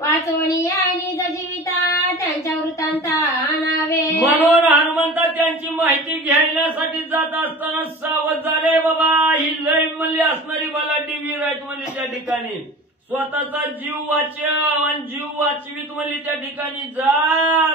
वाचवणी आणि जीविता त्यांच्या वृत्तांता आणावे. म्हणून हनुमंता त्यांची माहिती घेण्यासाठी जात असताना सावध झाले. बाबा ही लय म्हणले असणारी बलाढ्य वीर आहेत म्हणजे त्या ठिकाणी स्वतःचा जीव वाचव आणि जीव वाचवीत म्हणले त्या ठिकाणी जा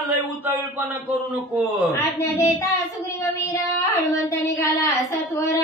लय उतावीळपणा करू नको. आज्ञा देता सुग्रीव वीर हनुमंत निघाला सत्वर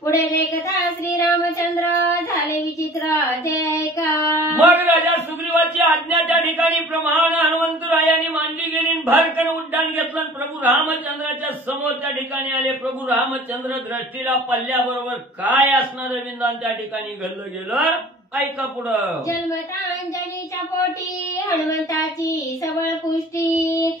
पुढे देखता श्रीरामचंद्र झाले विचित्र ते ऐका. मग राजा सुग्रीवाची आज्ञा त्या ठिकाणी प्रमाण हनुमंतरायांनी मानली गेली. भरकन उड्डाण घेतलं प्रभू रामचंद्राच्या समोर त्या ठिकाणी आले. प्रभू रामचंद्र दृष्टीला पल्ल्याबरोबर काय असणारं विंदान त्या ठिकाणी घडलं गेलं ऐका पुढं. जन्मता अंजनीच्या पोटी हनुमंताची सबळ पुष्टी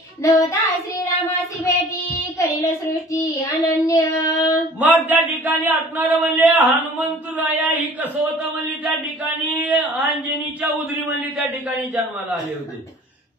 नवता श्रीरामाची भेटी करील सृष्टी अनन्य. मग त्या ठिकाणी असणारं म्हणले हनुमंतराया ही कसं होतं म्हणले त्या ठिकाणी अंजनीच्या उदरी म्हणले त्या ठिकाणी जन्माला आले होते.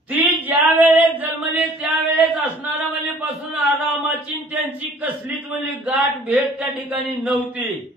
ती ज्या वेळेस जन्मली त्यावेळेस असणारा म्हणजे पासून रामाची त्यांची कसलीच म्हणजे गाठ भेट त्या ठिकाणी नव्हती.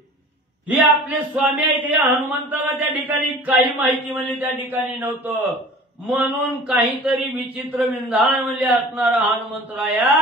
ही आपले स्वामी आहेत या हनुमंताला त्या ठिकाणी काही माहिती म्हणजे त्या ठिकाणी नव्हतं. म्हणून काहीतरी विचित्र विंधान म्हणजे असणारा हनुमंतराया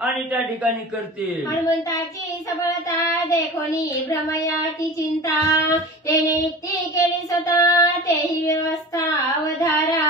आणि त्या ठिकाणी करते. हनुमंताची सबळता देखोनी भ्रमयाची चिंता त्याने ती केली स्वतः तेही व्यवस्था अवधारा.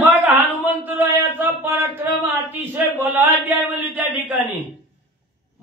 मग हनुमंतरायाचा पराक्रम अतिशय बलाढ्य आहे म्हणजे त्या ठिकाणी.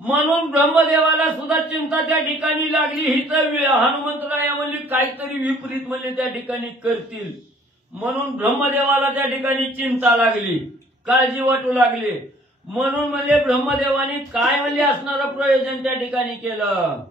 म्हणून ब्रह्मदेवाला सुद्धा चिंता त्या ठिकाणी लागली. ही तर हनुमंतराया म्हणजे काहीतरी विपरीत म्हणजे त्या ठिकाणी करतील म्हणून ब्रह्मदेवाला त्या ठिकाणी चिंता लागली काळजी वाटू लागली. म्हणून म्हणजे ब्रह्मदेवाने काय म्हणजे असणारं प्रयोजन त्या ठिकाणी केलं.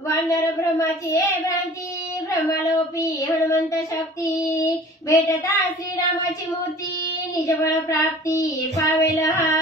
वानर ब्रह्माची भ्रांती ब्रह्मलोपी हनुमंत शक्ती भेटता श्रीरामाची मूर्ती निजबळ प्राप्ती पावेल हा.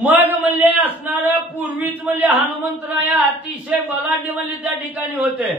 मग म्हणले असणारं पूर्वीच म्हणजे हनुमंतराया अतिशय बलाढ्य म्हणजे त्या ठिकाणी होते.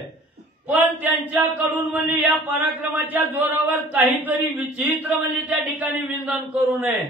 पण त्यांच्याकडून म्हणजे या पराक्रमाच्या जोरावर काहीतरी विचित्र म्हणजे त्या ठिकाणी विंधन करू नये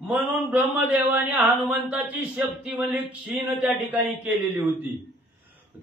म्हणून ब्रह्मदेवाने हनुमंताची शक्ती म्हणजे क्षीण त्या ठिकाणी केलेली होती.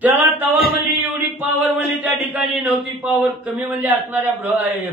त्याला तवा म्हणजे एवढी पावर म्हणजे त्या ठिकाणी नव्हती. पावर कमी म्हणजे असणाऱ्या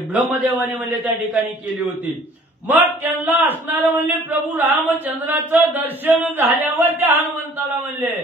ब्रह्मदेवाने म्हणजे त्या ठिकाणी केली होती. मग त्यांना असणारं म्हणजे प्रभू रामचंद्राचं दर्शन झाल्यावर त्या हनुमंताला म्हणले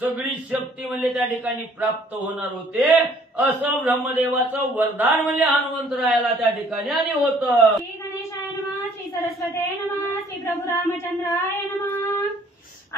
सगळी शक्ती म्हणजे त्या ठिकाणी प्राप्त होणार होते. असं ब्रह्मदेवाचं वरदान म्हणजे हनुमंतरायाला त्या ठिकाणी आणि होतं. श्री गणेशाय नमः श्री सरस्वते नमः श्री प्रभू रामचंद्राय नमः.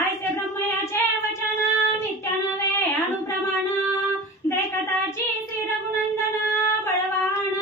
ऐसे ब्रह्मयाचे वचन नित्य नवे अनुप्रमाण देखताची श्री रघुनंदन बळवान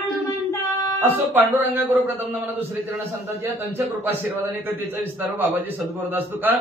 हनुमंत. असो पांडुरंगा गुरु प्रथम नमन दुसरे चरण संतांच्या त्यांच्या कृपाशीर्वादाने कथेचा विस्तार बाबाजी सद्गुरुदास तुका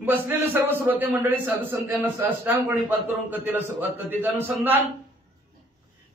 बसलेले सर्व श्रोते मंडळी साधू संत यांना साष्टांग प्रणिपात करून कथेला सुरुवात. कथेचं अनुसंधान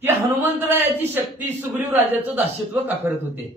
की हनुमंतरायाची शक्ती सुग्रीव राजाचं दास्यत्व का करत होते.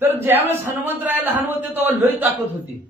तर ज्यावेळेस हनुमंतराया लहान होते तेव्हा लय ताकद होती.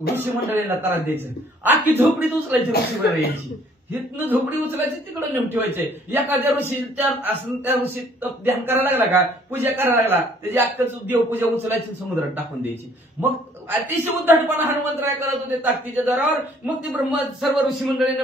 ऋषी मंडळीला त्रास द्यायचं आखी झोपडीत उचलायची ऋषी मंडळीची. हितनं झोपडी उचलायची तिकडं नेऊन ठेवायचे. एखाद्या ऋषी त्या ऋषी ध्यान करायला लागला का, पूजा करायला लागला, त्याची अक्कच देवपूजा उचलायची समुद्रात टाकून द्यायची. मग अतिशय उद्धटपणा हनुमंतराय करत होते ताकदीच्या जोरावर. मग ती सर्व ऋषी मंडळीने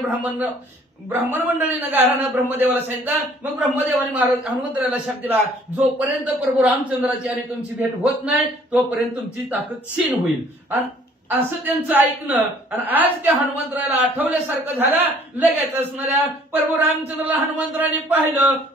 ब्राह्मण मंडळीनं गारानं ब्रह्मदेवाला सांगितलं. मग ब्रह्मदेवाने महाराज हनुमंतराला शाप दिला, जोपर्यंत प्रभू रामचंद्राची आणि तुमची भेट होत नाही तोपर्यंत तुमची ताकद क्षीण होईल. आणि असं त्यांचं ऐकणं आणि आज त्या हनुमंतराला आठवल्यासारखं झालं. लगेच असणाऱ्या प्रभू रामचंद्राला हनुमंतराने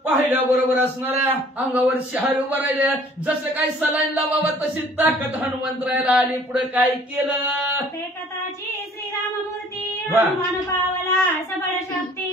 पाहिल्याबरोबर असणाऱ्या अंगावर शहारे उभा राहिले. जसं काही सलाईन लावावं तशी ताकद हनुमंतराला आली. पुढे काय केलं, ते कथाची श्रीराममूर्ती वा. हनुमान पावला सबळ शक्ती,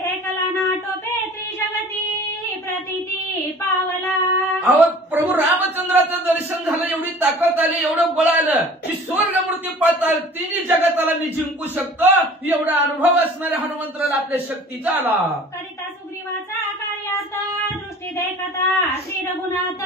एकला नाटोपे त्रिजगती प्रतीती पावला. अहो प्रभू रामचंद्राचं दर्शन झालं, एवढी ताकद आली, एवढं बळ आलं की स्वर्ग मूर्ती पाताळ तिन्ही जगाताला मी जिंकू शकतो एवढा अनुभव असणाऱ्या हनुमंतराला आपल्या शक्तीचा आला. करिता सुग्रीवाचा कार्यार्थ दृष्टी देखता श्री रघुनाथ,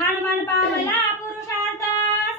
हनुमान पावला पुरुषार्थ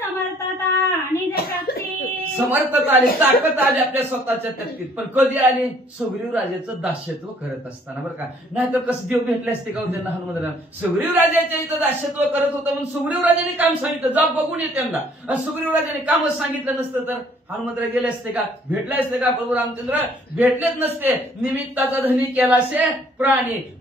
समर्थता निज शक्ती. समर्थता आली, ताकद आली आपल्या स्वतःच्या तक्तीत. पण कधी आली, सुग्रीव राजाचं दास्यत्व करत असताना बरं का. नाहीतर कसं देव भेटले असते का त्यांना हनुमंतराला. सुग्रीव राजाच्या इथं दास्यत्व करत होतं म्हणून सुग्रीव राजाने काम सांगितलं, जा बघून ये त्यांना. आणि सुग्रीव राजाने कामच सांगितलं नसतं तर हनुमंतराय गेले असते का, भेटले असते का प्रभू रामचंद्र, भेटलेच नसते. निमित्ताचा धनी केलाशे प्राणी,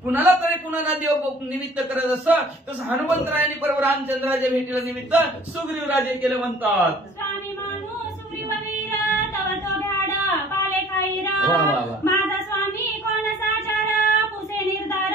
कुणाला तरी कुणाला देव निमित्त करत असं, तसं हनुमंतरायांनी प्रभू रामचंद्राच्या भेटीला निमित्त सुग्रीव राजे केलं म्हणतात. स्वामी मानू सुग्रीव वीर तव तो भ्याड पाले खाईरा, वा, वा, वा. माझा स्वामी कोण साचार पुसे निर्धार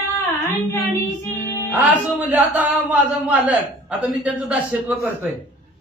अंजनीची. असं म्हणजे आता माझा मालक, आता मी त्यांचं दास्यत्व करतोय.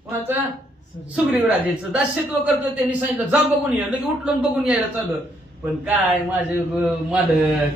कोणाचं, सुग्रीव राजेचं दास्यत्व करतोय. त्यांनी सांगितलं जा बघून ये, लगे उठलून बघून यायला चालू. पण काय माझे मालक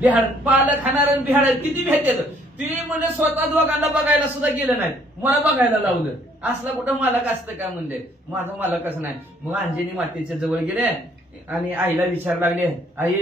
बिहार पालक खाणार आणि बिहार किती भेटेल. ती म्हणजे स्वतः दोघांना बघायला सुद्धा गेलं नाही, मला बघायला लावलं. असला कुठं मालक असतं का म्हणले, माझा मालकच नाही. मग अंजनी मातेच्या जवळ गेले आणि आईला विचार लागले, आई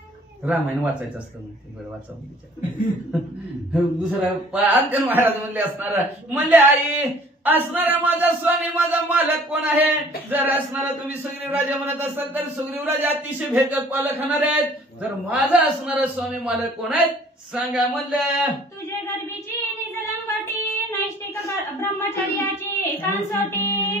रामायण वाचायचं असतं म्हणते. बरं वाचा विचार. दुसरा अंकन महाराज म्हणले असणार, म्हणले आई असणारा माझा स्वामी माझा मालक कोण आहे. जर असणारा तुम्ही सुग्रीव राजा म्हणत असाल तर सुग्रीव राजा अतिशय भेटत पालक खाणारे आहेत. जर माझा असणारा स्वामी मालक कोण आहेत सांगा म्हणलं. तुझे गर्भीची निज लंगोटी नैष्टिक ब्रह्मचर्याची कांसोटी,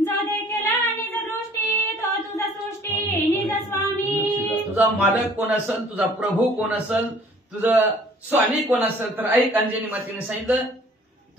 जो देखील निज दृष्टी तो तुझा सृष्टी निज स्वामी. तुझा मालक कोण असेल, तुझा प्रभू कोण असेल, तुझा स्वामी कोण असेल तर ऐक. अंजनी मातेने सांगितलं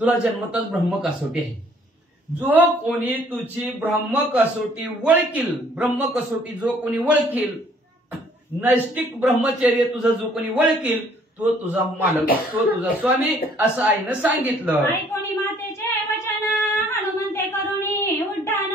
तुला जन्मतच ब्रह्म कसोटी आहे. जो कोणी तुझी ब्रह्म कसोटी वळखील, ब्रह्म कसोटी जो कोणी वळखील, नैष्टिक ब्रह्मचर्य तुझं जो कोणी वळखील तो तुझा मालक, तो तुझा स्वामी असं आईनं सांगितलं. ऐकोनी मातेचे वचन हनुमंते करुणी उड्डाण,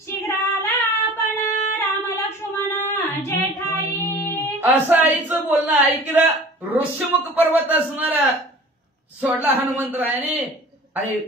शीघ्राला पण राम लक्ष्मण जेठाई. असं आईचं बोलणं ऐकलं. ऋषमुख पर्वत असणारा सोडला हनुमंतरायाने आणि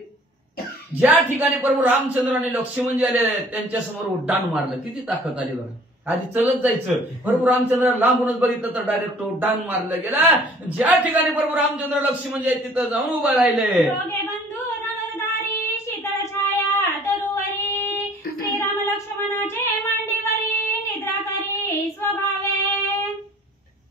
ज्या ठिकाणी प्रभू रामचंद्राने लक्ष्मण जे आलेले त्यांच्या समोर उड्डाण मारलं. किती ताकद आली बघा. आधी चलत जायचं, प्रभू रामचंद्र लांबूनच बघितलं तर डायरेक्ट उड्डाण मारलं गेलं. ज्या ठिकाणी प्रभू रामचंद्र लक्ष्मण जे तिथं जाऊन उभा राहिले. दोघे बंधू धनुर्धारी शीतळ छाया तरुवरी, श्रीराम लक्ष्मणाचे मांडीवरी निद्रा करी स्वभावे.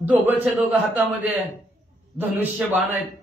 दोघंच्या दोघं हातामध्ये धनुष्य बाण आहेत.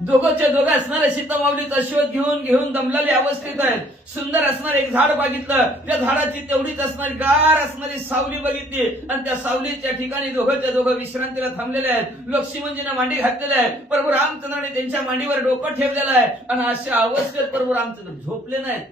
दोघंच्या दोघं असणाऱ्या सीतामाऊलीचा शोध घेऊन दमलेले अवस्थेत आहेत. सुंदर असणारे एक झाड बघितलं, त्या झाडाची तेवढीच असणारी गार असणारी सावली बघितली आणि त्या सावलीच्या ठिकाणी दोघंच्या दोघं विश्रांतीला थांबलेले आहेत. लक्ष्मणजीनं मांडी घातलेली आहे, प्रभू रामचंद्राने त्यांच्या मांडीवर डोकं ठेवलेलं आहे आणि अशा अवस्थेत प्रभू रामचंद्र झोपले नाहीत.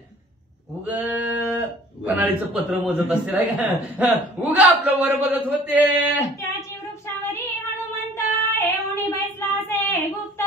उग कनाळीचं पत्र मोजत असतील आहे का, उग आपलं वर बघत होते. त्याची वृक्षावरी हनुमंत एवढी बैसला असे गुप्त,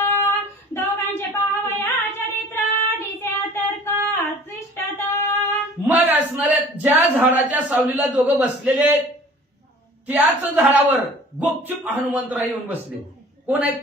दोघांचे पावया चरित्र दिसे तर्क त्विष्टत. मग असणाऱ्या ज्या झाडाच्या सावलीला दोघं बसलेले त्याच झाडावर गुपचूप हनुमंतराय येऊन बसले. कोण आहेत,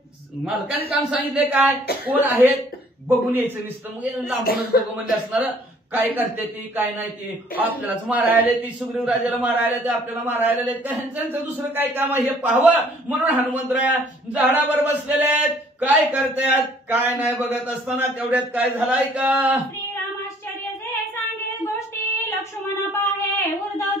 मालकाने काम सांगितले काय, कोण आहेत बघून यायचं नुसतं. मग लांबूनच बघू म्हणजे असणार काय करते ती काय नाही ती, आपल्यालाच मारायला ती सुग्रीव राजाला मारायला ते आपल्याला मारायला त्यांचं दुसरं काय काम आहे हे पाहावं म्हणून हनुमंतराय झाडावर बसलेले आहेत. काय करतायत काय नाही बघत असताना तेवढ्यात काय झालाय का, श्रीराम आश्चर्य जे सांगेल गोष्टी, लक्ष्मण पाहे उर्धव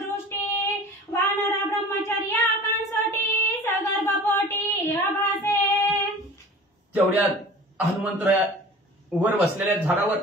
दृष्टी, वानरा ब्रह्मचर्या कांसोटी सगर्भ पोटी आभासे. तेवढ्यात हनुमंतराय वर बसलेल्या झाडावर,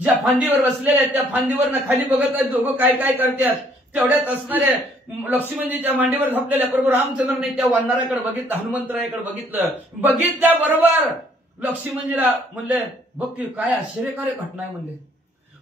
ज्या फांदीवर बसलेल्या त्या फांदीवर खाली बघत आहेत दोघं काय काय करतात. तेवढ्यात असणाऱ्या लक्ष्मणजीच्या मांडीवर झोपलेल्या प्रभू रामचंद्राने त्या वानराकडे बघितलं, हनुमंतरायाकडे बघितलं. बघितल्याबरोबर लक्ष्मणजीला म्हणले, बघ की काय आश्चर्यकारक घटना आहे म्हणले.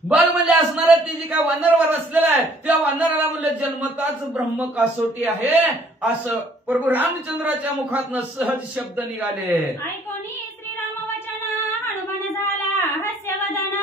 बघ म्हणले असणाऱ्या ती जी काय वानरावर असलेला आहे त्या वानराला म्हणले जन्मताच ब्रह्म कासोटी आहे असं प्रभू रामचंद्राच्या मुखातनं सहज शब्द निघाले. ऐकोनी श्रीराम वचन हनुमान झाला हास्यवदन.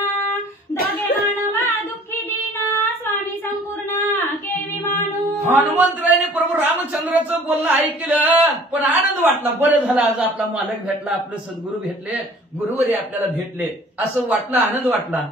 दोघे मानवा दुःखी दीन स्वामी संपूर्ण केवी मानू. हनुमंतरायाने प्रभू रामचंद्राचं बोलणं ऐकलं पण आनंद वाटला. बरं झालं आज आपला मालक भेटला, आपले सद्गुरू भेटले, गुरुवरी आपल्याला भेटले असं वाटलं, आनंद वाटला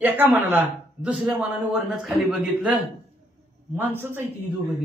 एका मनाला. दुसऱ्या मनाने वरनच खाली बघितलं, माणसंच आहे ती दोघं.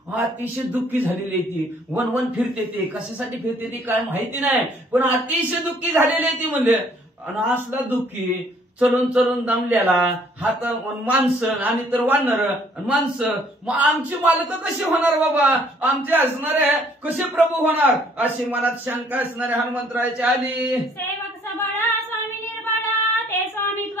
अतिशय दुःखी झालेली आहे ती. वन फिरते ते, कशासाठी फिरते ती काय माहिती नाही पण अतिशय दुःखी झालेली आहे ती म्हणले. आणि असला दुःखी चलून चलून दमलेला, हात माणसं आणि तर वानर माणसं. मग आमचे मालक कसे होणार बाबा, आमचे असणारे कसे प्रभू होणार अशी मनात शंका असणाऱ्या हनुमंतरायाची आली. सेवक सबळा स्वामी निर्बळा ते स्वामित्व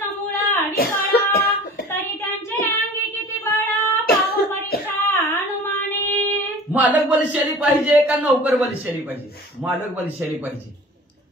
समूळ विफळा. तरी त्यांचे अंगी किती बळ पाहू परीक्षा हनुमाने. मालक बलशाली पाहिजे का नौकर बलशाली पाहिजे? मालक बलशाली पाहिजे,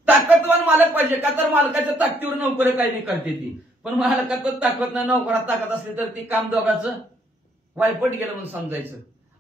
ताकदवान मालक पाहिजे. का तर मालकाच्या ताकदीवर नोकर काही नाही करते ती. पण मालकातच ताकद नाही, नोकरात ताकद असली तर ती काम दोघांचं वायपट गेलं म्हणून समजायचं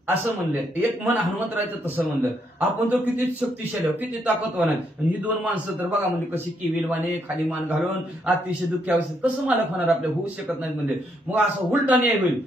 असं म्हणले. एक मन हनुमंतरायचं तसं म्हणलं. आपण तो किती शक्तिशाली, किती ताकदवान आहे. आणि ही दोन माणसं तर बघा म्हणजे कशी किविलवाने खाली मान घालून अतिशय दुःखी अवस्थेत कसं मालक होणार आपल्या, होऊ शकत नाही म्हणले. मग असं उलटा न्याय होईल,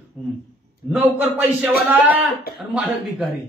नौकर पैशावाला आणि मालक भिकारी.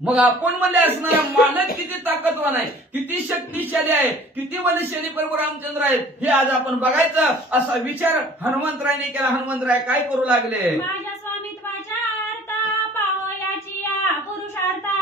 मग आपण म्हणले असणारा मालक किती ताकदवान आहे, किती शक्तिशाली आहे, किती बलशाली प्रभू रामचंद्र आहेत हे आज आपण बघायचं असा विचार हनुमंतरायाने केला. हनुमंतराय काय करू लागले, माझ्या स्वामित्वाच्या अर्था पाहो याची या पुरुषार्था.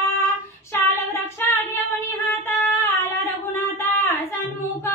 शाल वृक्ष घेऊन हाता आला रघुनाथा सन्मुख.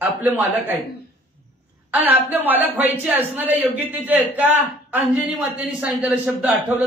आपले मालक आहेत आणि आपले मालक व्हायचे असणारे योग्यतेचे आहेत का? अंजनी मातेने सांगितलेला शब्द आठवलं,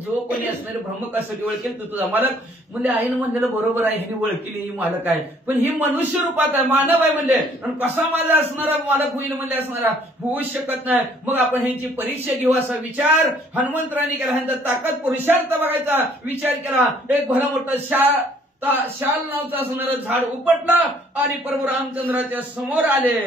जो कोणी असणारे ब्रह्म कसं ओळखेल तो तुझा मालक. म्हणजे आईनं म्हणलेलं बरोबर आहे, ह्याने ओळखली ही मालक आहे. पण ही मनुष्य रूपात आहे, मानव आहे म्हणले. आणि कसा माझा असणारा मालक होईल म्हणले असणारा, होऊ शकत नाही. मग आपण ह्यांची परीक्षा घेऊ असा विचार हनुमंतराने केला. ह्यांचा ताकद पुरुषार्थ बघायचा विचार केला. एक भला मोठं शाल नावचं असणारं झाड उपटला आणि प्रभू रामचंद्राच्या समोर आले.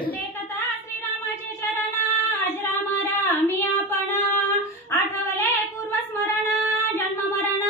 देखता श्रीरामाचे चरण आज राम रामी आपण. आठवले पूर्वस्मरण जन्म मरण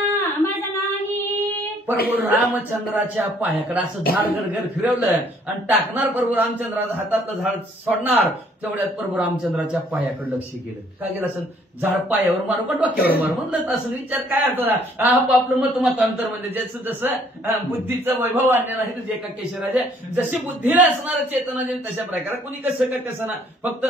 मज नाही. प्रभू रामचंद्राच्या पायाकडे असं झाड घर फिरवलं आणि टाकणार प्रभू रामचंद्राच्या हातातलं झाड सोडणार. तेवढ्यात प्रभू रामचंद्राच्या पायाकडे लक्ष केलं. काय केलं असं, झाड पायावर मारू का डोक्यावर मारू म्हणलं असं विचार काय अर्थ. आपलं मतांतर म्हणजे जसं जसं बुद्धीचा वैभव आणलेला आहे तुझे एका केशराजे, जशी बुद्धीला असणार चेतना तशा प्रकारे कोणी कसं का कसं ना, फक्त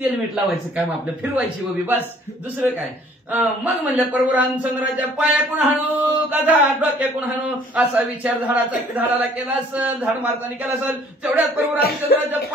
तेल मीठ लावायचं काम आपलं, फिरवायची उभी बस, दुसरं काय. मग म्हणलं प्रभू रामचंद्राच्या पायाकडून हाणू का झाड डोक्याकडून हाणू असा विचार झाडाला केला असेल, झाड मारताना केला असेल. तेवढ्यात प्रभू रामचंद्राचे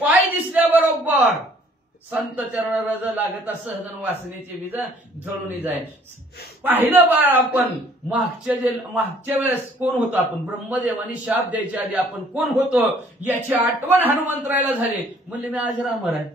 पाय दिसल्याबरोबर संत चरण रज लागता सहजन वासनेचे बीज जळून जाय. पाहिलं बाळ आपण मागच्या वेळेस कोण होतो आपण, ब्रह्मदेवानी शाप द्यायच्या आधी आपण कोण होतो याची आठवण हनुमंतरायाला झाली. म्हणले मी आज रामर आहे,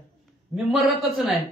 मी मरतच नाही,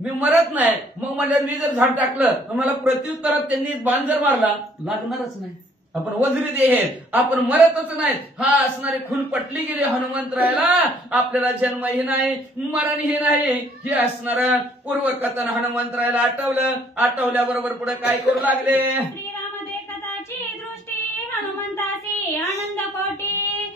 मी मरत नाही. मग म्हणलं मी जर झाड टाकलं तर मला प्रत्युत्तरात त्यांनी बाण जर मारला लागणारच नाही. आपण वज्री देह, आपण मरतच नाही. हा असणारी खून पटली गेली हनुमंतरायाला. आपल्याला जन्मही नाही मरणही नाही हे असणार पूर्वकथन हनुमंतरायाला आठवलं. आठवल्याबरोबर पुढे काय करू लागले, श्रीराम देखताची दृष्टी हनुमंताची आनंद कोटी.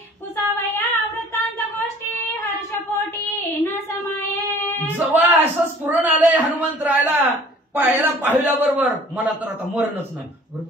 पुसावया वृत्तांत गोष्टी हर्ष पोटी न समाये. जवळ असं स्फुरण आलंय हनुमंतरायाला. पाहिल्याबरोबर मला तर आता मरणच नाही.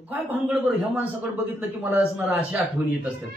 काय भानगड बरं, ह्या माणसाकडे बघितलं की मला असणार अशा आठवणी येत असतात.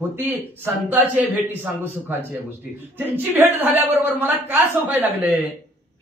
होती संतांची भेटी सांगू सुखाच्या गोष्टी. त्यांची भेट झाल्याबरोबर मला का सवय लागले,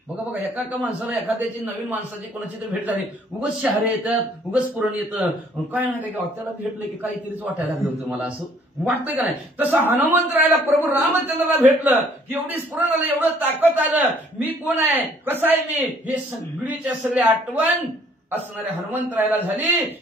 बघा बघा, एका माणसाला एखाद्याची नवीन माणसाची कोणाची तर भेट झाली, उगाच शहरे येतात, उगाच पुरण येतं, काय नाही काय त्याला भेटलं की काहीतरीच वाटायला लागलं होतं मला, असं वाटतंय का नाही? तसं हनुमंतरायला प्रभू रामचंद्राला भेटलं की एवढी स्फुरण आलं, एवढं ताकद आलं, मी कोण आहे, कसं आहे मी, हे सगळीच्या सगळी आठवण असणाऱ्या हनुमंतरायला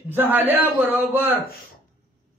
झाल्याबरोबर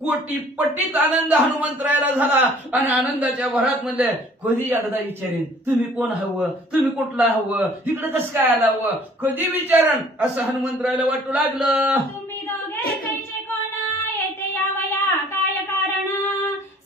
कोटीपटीत आनंद हनुमंतरायला झाला. आणि आनंदाच्या भरात म्हणले, कधी एकदा विचारेन तुम्ही कोण हवं, तुम्ही कुठला हवं, तिकडे कसं काय आला हवं, कधी विचारण असं हनुमंतरायला वाटू लागलं. तुम्ही दोघे कैचे कोण, येते यावया काय कारण,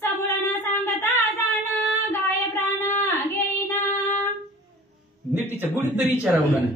समूळ न सांगता जाण, गाय प्राण घेईना. नीतीच्या गुढीत तरी विचारावं का नाही,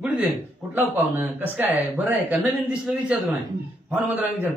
गुढी कुठला पाहुणं, कसं काय, बरं आहे का, नवीन दिसलं विचारतो नाही. हनुमंतराव विचार,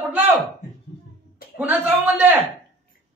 कुठला कुणाचा म्हणले,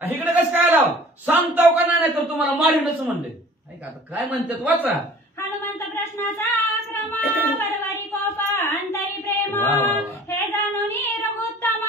इकडे कसं काय आला, सांगताव का नाही तर तुम्हाला मारीनच म्हणले. ऐका आता काय म्हणतात, वाचा. हनुमंत प्रश्नाचा क्रम, बरवारी कोप अंतरी प्रेम, वा, वा, वा. हे जाणून रघुत्तम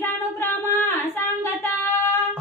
जाणू क्रम सांगता.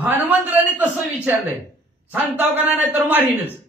हनुमंतराने तसं विचारलंय, सांगताव का नाही तर मारीनच.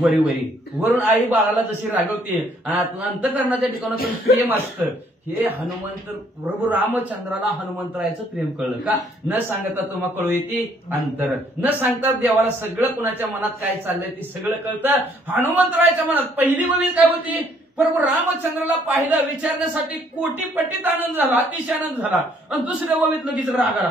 वरी वरी वरून आई बाळाला जशी रागवते, अंतकरणाच्या ठिकाणातून प्रेम असतं, हे हनुमंत प्रभू रामचंद्राला हनुमंतरायचं प्रेम कळलं का. न सांगता तुम्हा कळू येते अंतर, न सांगता देवाला सगळं कुणाच्या मनात काय चाललंय ते सगळं कळतं. हनुमंतरायच्या मनात पहिली बाबी काय होती, प्रभू रामचंद्राला पाहिलं, विचारण्यासाठी कोटीपटीत आनंद झाला, अतिशय आनंद झाला. आणि दुसऱ्या बाबीत लगेच राग आला,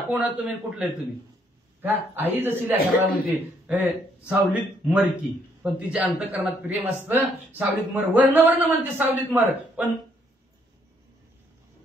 कोणा तुम्ही, कुठले तुम्ही, का आई जशी लेकराला म्हणते सावलीत मर की, पण तिच्या अंतकरणात प्रेम असतं, सावलीत मर, वर्ण म्हणते सावलीत मर, पण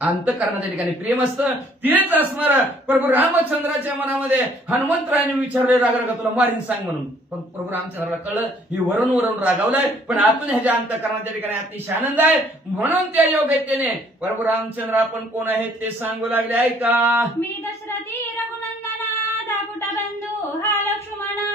अंतकरणाच्या ठिकाणी प्रेम असतं. तेच असणार प्रभू रामचंद्राच्या मनामध्ये हनुमंतरायाने विचारले, राग तुला मारीन सांग म्हणून. पण प्रभू रामचंद्राला कळलं ही वरून रागावलाय, पण आतून ह्याच्या अंतकरणाच्या ठिकाणी अतिशय आनंद आहे. म्हणून त्या योग्यतेने प्रभू रामचंद्र आपण कोण आहेत ते सांगू लागले. ऐका, मी दशरथी रघुनंदना, दाकुटा बंधू हा लक्ष्मणा,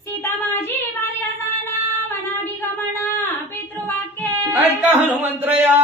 सीता माझी भार्या जाना, मना बिगमना पितृवाक्य. ऐका हनुमंतराया,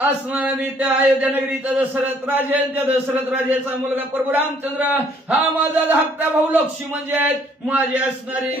असणारी त्या अयोध्या नगरीचा दशरथ राजे, त्या दशरथ राजेचा मुलगा प्रभू रामचंद्र हा माझा धाकटा भाऊ लक्ष्मण जे आहेत, माझी असणारी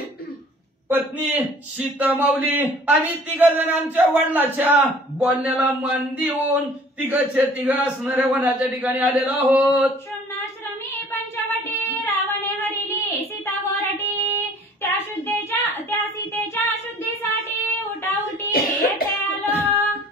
पत्नी सीता माऊली, आणि तिघ जण आमच्या वडिलाच्या बोलण्याला मान देऊन तिघचे तिघ असणाऱ्या वनाच्या ठिकाणी आलेलो आहोत. शून्याश्रमी पंचवटी, रावणे हरिली सीता गोरटी, त्या सीतेच्या शुद्धीसाठी उठाउटी येथे आलो.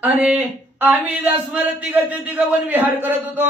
आणि आम्ही असणारे तिघचे तिघ वनविहार करत होतो.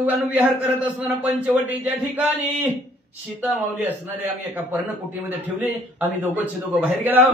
वनविहार करत असताना पंचवटीच्या ठिकाणी सीता माऊली असणारे आम्ही एका पर्णकुटीमध्ये ठेवले. आम्ही दोघं बाहेर गेलो.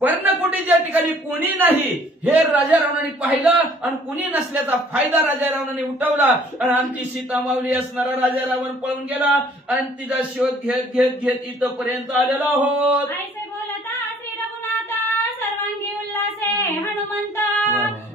पर्णकुटीच्या ठिकाणी कोणी नाही हे राजा रावणाने पाहिलं, आणि कुणी नसल्याचा फायदा राजा रावणाने उठवला, आणि आमची सीता माऊली असणारा राजा रावण पळून गेला, आणि तिचा शोध घेत घेत घेत इथपर्यंत आलेलो आहोत. ऐसे बोलता श्री रघुनाथ, सर्वांगी उल्हासे हनुमंत,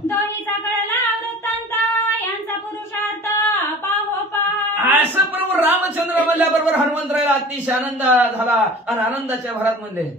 दोन्हीचा कळला वृत्तांत, यांचा पुरुषार्थ पाहो पा. असं प्रभू रामचंद्र म्हणल्याबरोबर हनुमंतरायला अतिशय आनंद झाला, आणि आनंदाच्या भरात म्हणले,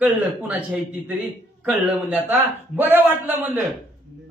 कळलं कुणाची आहे ती तरी कळलं. म्हणले आता बरं वाटलं, म्हणलं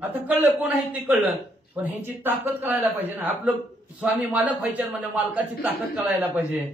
आता कळलं कोण आहे ते कळलं, पण ह्याची ताकद कळायला पाहिजे ना. आपलं स्वामी मालक व्हायचे म्हणजे मालकाची ताकद कळायला पाहिजे.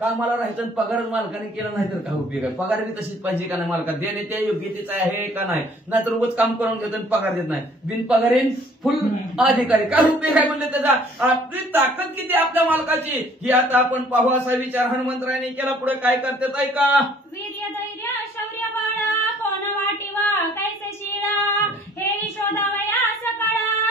कामाला राहायचं पगारच मालकाने केला नाही तर काय उपयोग आहे. पगार बी तशीच पाहिजे का नाही, मालकात देणे त्या योग्यतेचा आहे का नाही, नाहीतर उगाच काम करून घेतो पगार देत नाही, बिन पगारीन फुल अधिकारी, काय उपयोग आहे म्हणले त्याचा. आपली ताकद किती आपल्या मालकाची ही आता आपण पाहू, असा विचार हनुमंतरायाने केला. पुढे काय करतात ऐका, वीर्य धैर्य शौर्य बळ, कोण वाटिवा कैसे शिळा, हे शोधावया सकळ,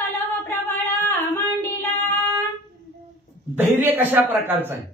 कलह प्रबळ मांडिला. धैर्य कशा प्रकारचं आहे,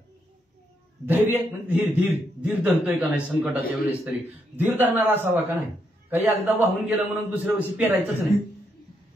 धैर्य म्हणजे धीर धीर धीर धरतोय का नाही संकटाच्या वेळेस, तरी धीर धरणारा असावा का नाही. काही एकदा वाहून गेलं म्हणून दुसऱ्या वर्षी पेरायचंच नाही,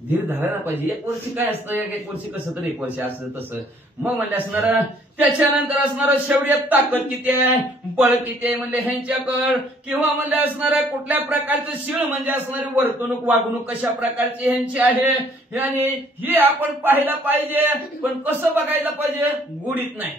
धीर धरायला पाहिजे. एक वर्षी काय असतं, एक वर्षी कसं तर एक वर्षी असं तसं. मग म्हणले असणार त्याच्यानंतर असणार शौर्य, ताकद किती आहे, बळ किती आहे म्हणले ह्यांच्याकडं, किंवा म्हणले असणार कुठल्या प्रकारचं शीळ म्हणजे असणारी वर्तणूक वागणूक कशा प्रकारची ह्यांची आहे, आणि हे आपण पाहायला पाहिजे. पण कसं बघायला पाहिजे, गुढीत नाही,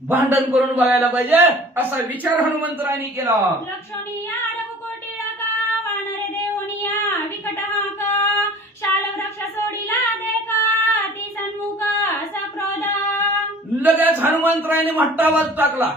भांडण करून बघायला पाहिजे, असा विचार हनुमंतरायांनी केला. लक्षणीया रघुकोटीला का, वानरे देवनिया विकट हाक, शाल वृक्ष सोडिला देखा, ती सन्मुख सक्रोध. लगेच हनुमंतरायाने मोठा आवाज टाकला,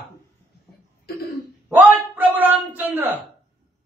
ओ प्रभू रामचंद्र,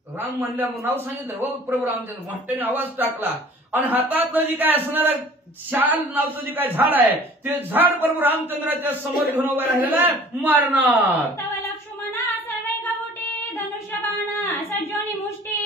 राम म्हणल्यावर नाव सांगितलं हो प्रभू रामचंद्र. मोठ्याने आवाज टाकला आणि हातात जी काय असणार शाल नावचं जे काय झाड आहे ते झाड प्रभू रामचंद्राच्या समोर घेऊन उभा राहिलेला मारणार. तव लक्ष्मणा सर्वे कवटी धनुष्यबाण सज्जोनी मुष्टी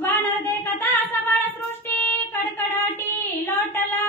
वानर देखता सबळ सृष्टी कडकडाटी लोटला.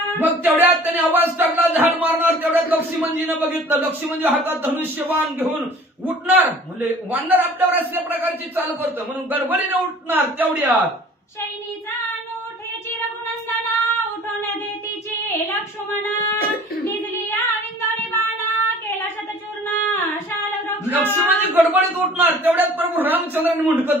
मग तेवढ्यात त्याने आवाज टाकला झाड मारणार. तेवढ्यात लक्ष्मणजीनं बघितलं. लक्ष्मणजी हातात धनुष्यबाण घेऊन उठणार. म्हणजे वानर आपल्यावर असल्या प्रकारची चाल करतं म्हणून गडबडीने उठणार. तेवढ्यात शैनीचा नोठेची रघुनंदना उठवण्या देतीची लक्ष्मणा निजली या विंदोरी बाणा केला शतचूर्णा शाल वृक्ष. लक्ष्मणजी गडबडीत उठणार. तेवढ्यात प्रभू रामचंद्रांनी मुंडकं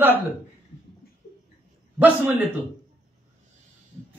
दाबलं. बस म्हणले तू.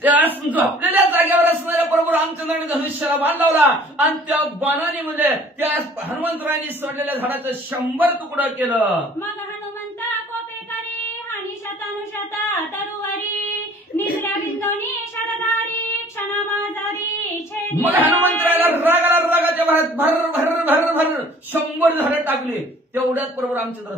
त्या झोपलेल्या जागेवर असणाऱ्या प्रभू रामचंद्राने धनुष्याला बाण लावला आणि त्या बाणाने म्हणजे त्या हनुमंतरायांनी सोडलेल्या झाडाचं 100 तुकडं केलं. मग हनुमंत कोपेकरी हानी शतानुशता तरुवरी निजल्या बिंदोनी शरदारी क्षणा बाजारी छेदी. मग हनुमंतरायाला रागाच्या भरात भर भर भर भर 100 झाडं टाकली. तेवढ्यात प्रभू रामचंद्र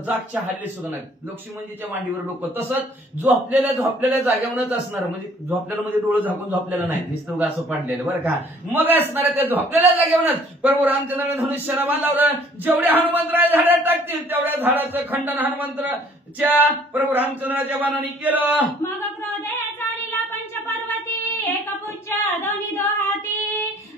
जागच्या हल्ले सुद्धा नाही. लक्ष्मणजीच्या मांडीवर डोकं. तसंच झोपलेल्या जागेवरच असणार. म्हणजे झोपलेलं म्हणजे डोळं झाकून झोपलेलं नाही निस्तुग असं पडलेलं बरं का. मग असणाऱ्या त्या झोपलेल्या जागेवरच प्रभू रामचंद्राने धनुष्याला बाण लावलं. जेवढ्या हनुमंतराय झाडात टाकतील तेवढ्या झाडाचं खंडन हनुमंतराच्या प्रभू रामचंद्राच्या बाणाने केलं. मग क्रोधे चालिला पंचपर्वती एक पुच्छ दोन्ही दोहाती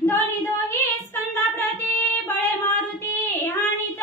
दोन्ही दोही स्कंदाप्रती बळे मारुती हानित.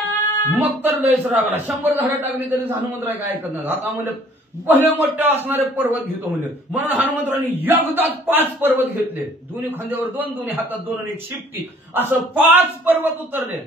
मग तर लयच रागला. 100 झाडं टाकली तरी हनुमंतराय काय ऐकत नाही. आता म्हणजे भले मोठे असणारे पर्वत घेतो म्हणजे म्हणून हनुमंतरांनी एकदाच 5 पर्वत घेतले. दोन्ही खांद्यावर 2 दोन्ही हातात 2 आणि एक शिपटी असं 5 पर्वत उतरले.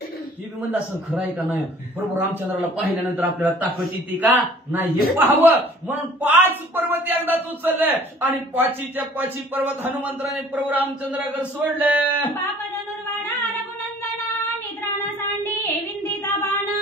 ही म्हणलं असं खरं आहे का नाही. प्रभू रामचंद्राला पाहिल्यानंतर आपल्याला ताकद येते का नाही हे पाहावं म्हणून 5 पर्वत एकदाच उचलले आणि 5च्या 5 पर्वत हनुमंतराने प्रभू रामचंद्राकडे सोडले. बाप धनुर्वाणा रघुनंदना निद्राणा सांडी विंदिता बाणा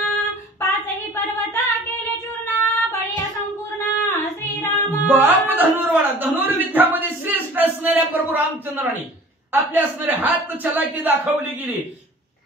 5ही पर्वत केले चूर्ण बळीया संपूर्ण श्रीराम. बाप धनुर्वाणा धनुर्विद्यामध्ये श्रेष्ठ असणाऱ्या प्रभू रामचंद्राने आपल्या असणारे हात चलाकी दाखवली गेली.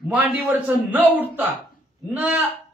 मांडीवरच न उठता न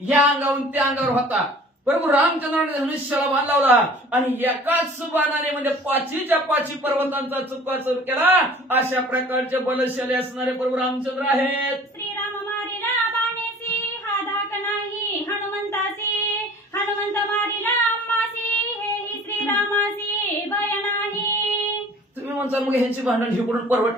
या अंगावरून त्या अंगावर होता प्रभू रामचंद्राने धनुष्याला बाण लावला आणि एकाच बाणाने म्हणजे 5च्या 5 पर्वतांचा चुका चूर केला. अशा प्रकारचे बलशाली असणारे प्रभू रामचंद्र आहेत. श्रीराम मारिला बाणेसी हा धाक नाही हनुमंतासी हनुमंत मारिला अम्मासी हेही श्रीरामासी भय नाही. तुम्ही म्हणता मग ह्यांची भांडण इकडून पर्वत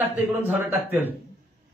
टाकते इकडून झाडं टाकते.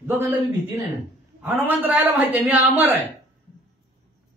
दोघांना मी भीती नाही ना. हनुमंतरायाला माहितीये मी अमर आहे.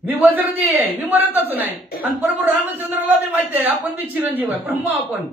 मी वज्रजी आहे. मी मरतच नाही. आणि प्रभू रामचंद्राला बी माहिती आहे आपण बी चिरंजीव आहे. ब्रह्म आपण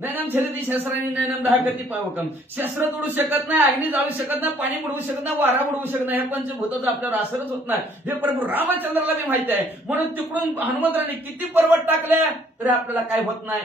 नैनम छेदी शस्त्रांनी नैनम 10 गती पावकम. शस्त्र तोडू शकत नाही. अग्नी जाळू शकत नाही. पाणी बुडवू शकत नाही. वारा बुडवू शकत नाही. हे पंचभूताचं आपल्यावर असरच होत नाही. हे प्रभू रामचंद्राला बी माहिती आहे. म्हणून तिकडून हनुमंतराने किती पर्वत टाकले तरी आपल्याला काय होत नाही.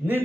हे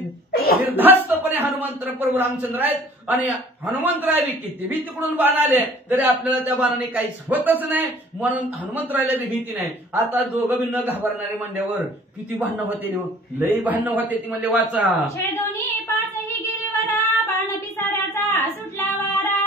निर्धास्तपणे हनुमंत प्रभू रामचंद्र आहेत आणि हनुमंतराय किती भी तिकडून बाण आले तरी आपल्याला त्या बाणाने काहीच होतच नाही. म्हणून हनुमंतरायला बी भीती नाही. आता दोघं बी न घाबरणारे म्हणल्यावर किती भांडणं होते लई भांडणं होते ती म्हणजे वाचा. दोन्ही 5ही गिरीवरा बाण पिसाऱ्याचा सुटला वारा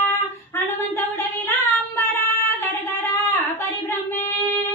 हनुमंत उडविला अंबरा गरगरा परिभ्रमे.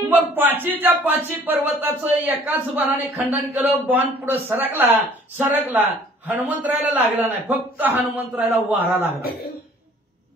मग 5च्या 5 पर्वताचं एकाच बाणाने खंडन केलं. बाण पुढे सरकला हनुमंतरायला लागला नाही. फक्त हनुमंतरायला वारा लागला.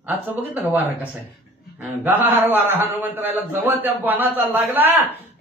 आजचं बघितलं का वारा कसा आहे. गार वारा हनुमंतरायला जवळ त्या बाणाचा लागला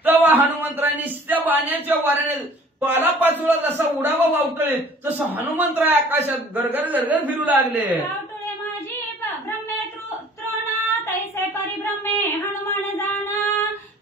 तेव्हा हनुमंतरायने त्या बाण्याच्या वाऱ्याने पाला पाचोळा जसा उडावा वावटळे तसं हनुमंतराय आकाशात गरगर गरगर फिरू लागले. वावटळे माझी ब्रह्मे तृण तैसे परिभ्रमे हनुमान जाण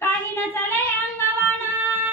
काही न चले अंगवान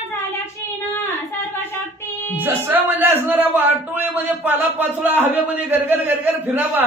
झाल्या क्षीण सर्व शक्ती. जसं म्हणजे असणारा वाटोळेमध्ये पाला पाचोळा हवेमध्ये गरगर गरगर फिरावा.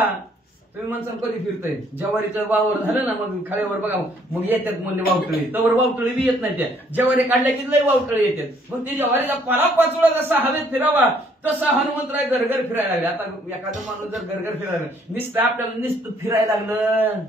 तुम्ही म्हणसाल कधी फिरतय ज्वारीचं वावर झालं ना मग खाल्यावर बघा मग येतात म्हणजे वावटळी तवर वावटळी बी येत नाही. त्या ज्वारी काढल्या की लय वावटळी येतात. मग ते ज्वारीचा पाला पाचोळा जसा हवेत फिरावा तसा हनुमंतराय गरगर फिरायला लागले. आता एखादा माणूस जर गरगर फिरायला नुसतं आपल्याला नुसतं फिरायला लागलं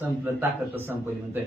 संपलं ताकद संपली म्हणतोय.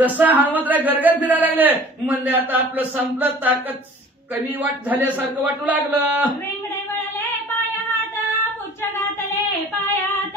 तसं हनुमंतराय गरगर फिरायला लागले म्हणले आता आपलं संपलं ताकद कमी झाल्यासारखं वाटू लागलं. वेंगडे वळले पाय हात पुच्छ घातले पायात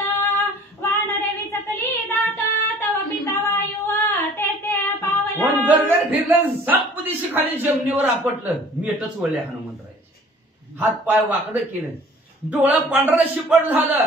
वानरे विचकली दात तव पिता वायू ते पण पावला. गरगर फिरलं साप दिवशी खाली जमिनीवर आपटलं, मीठच वळले हनुमंतरायाचे. हात पाय वाकडं केलं, डोळं पांढरं शिपट झालं.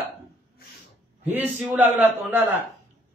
हे शिव लागला तोंडाला.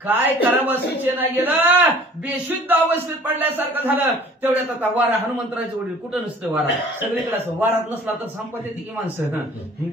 काय करावं सुचेना गेलं, बेशुद्ध अवस्थेत पडल्यासारखं झालं. तेवढ्यात आता वारा, हनुमंतराचे वडील कुठं नसतं वारा, सगळीकडे असं. वारात नसला तर संपत येते की माणसं.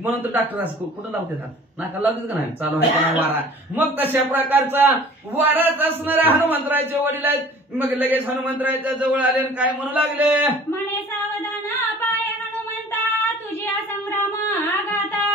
म्हणून तर डॉक्टर असं कुठं लावते हात, नाका लावतात का नाही, चालू आहे का नाही वारा. मग तशा प्रकारचा वारात असणाऱ्या हनुमंतराचे वडील आहेत. मग लगेच हनुमंतराच्या जवळ आले आणि काय म्हणू लागले, म्हणे सावधान पाय हनुमंता, तुझी संग्राम आघाता,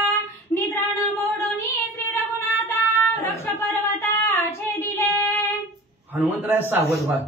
निद्रा न मोडोनी श्री रघुनाथा, वृक्ष पर्वता छेदिले. हनुमंतराय सावध व्हा.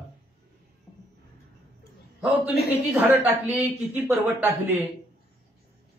हो, तुम्ही किती झाडं टाकली, किती पर्वत टाकले,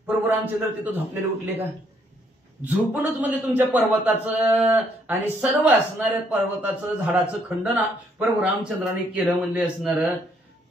प्रभू रामचंद्र तिथं झोपलेले उठले का? झोपूनच म्हणजे तुमच्या पर्वताचं आणि सर्व असणाऱ्या पर्वताचं झाडाचं खंडन प्रभू रामचंद्राने केलं म्हणजे असणार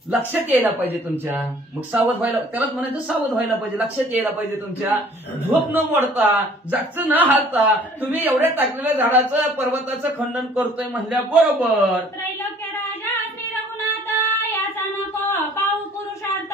लक्षात यायला पाहिजे तुमच्या. मग सावध व्हायला, त्यालाच म्हणायचं सावध व्हायला पाहिजे, लक्षात यायला पाहिजे तुमच्या. झोप न मोडता, जागचं न हालता तुम्ही एवढ्या टाकलेल्या झाडाचं पर्वताचं खंडन करतोय म्हणल्याबरोबर त्रैलोक्य राजा श्री रघुनाथ, याचा नको पाहू पुरुषार्थ,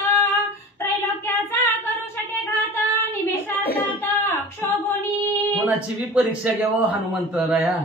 त्रैलोक्याचा करू शके घात, निमेषार्धात क्षोभोनी. कोणाची बी परीक्षा घ्यावं हनुमंतराया,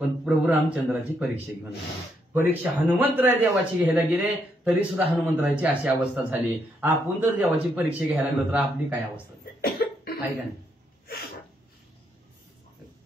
पण प्रभू रामचंद्राची परीक्षा घेऊन परीक्षा हनुमंतराय देवाची घ्यायला गेले तरी सुद्धा हनुमंतरायची अशी अवस्था झाली. आपण जर देवाची परीक्षा घ्यायला लागलो तर आपली काय अवस्था आहे का नाही.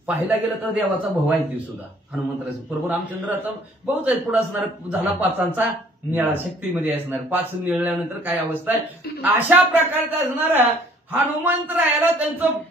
पाहायला गेलं तर देवाचा भाऊ आहे ती सुद्धा हनुमंतराचा. प्रभू रामचंद्राचा भाऊच आहे. पुढे असणार झाला पाचांचा निळा, शक्तीमध्ये असणार. 5 निळल्यानंतर काय अवस्था आहे. अशा प्रकारचा असणारा हनुमंतरायाला त्यांचं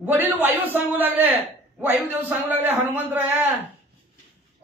वडील वायू सांगू लागले, वायुदेव सांगू लागले, हनुमंतराया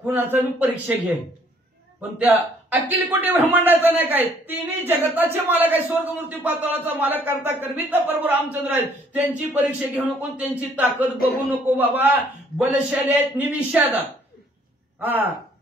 कुणाचा मी परीक्षा घे, पण त्या अखिल कोटी ब्रह्मांडाचा नाही काय, तिन्ही जगताचे मालक आहे, स्वर्गमूर्ती पाताळाचा मालक करता करविता प्रभू रामचंद्र आहेत. त्यांची परीक्षा घेऊ नको, त्यांची ताकद बघू नको बाबा. बलशाली आहेत, निमिषादा.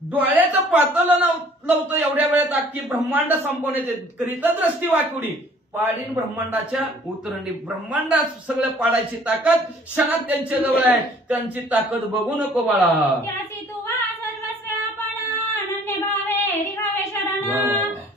डोळ्याचं पातळ लावतं एवढ्या वेळात अख्खी ब्रह्मांड संपवण्याचे करिता दृष्टी वाकुडी पाडीन ब्रह्मांडाच्या उतरणी. ब्रह्मांडात सगळं पाडायची ताकद क्षणात त्यांच्या जवळ आहे. त्यांची ताकद बघू नको बाळा. त्यासी तुवा सर्वस्व आपण, अनन्य भावे रिहावे शरण,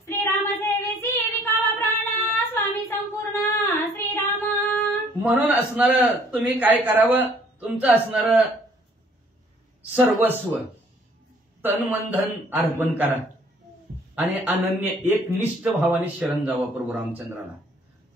श्रीराम सेवेसी विकावा प्राण, स्वामी संपूर्ण श्रीराम. म्हणून असणार तुम्ही काय करावं, तुमचं असणार सर्वस्व तन मन धन अर्पण करा आणि अनन्य एकनिष्ठ भावाने शरण जावा प्रभू रामचंद्राला.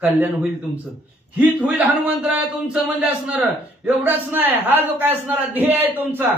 कल्याण होईल तुमचं, हित होईल हनुमंतराय तुमचं म्हणजे असणार. एवढंच नाही, हा जो काय असणारा ध्येय आहे तुमचा,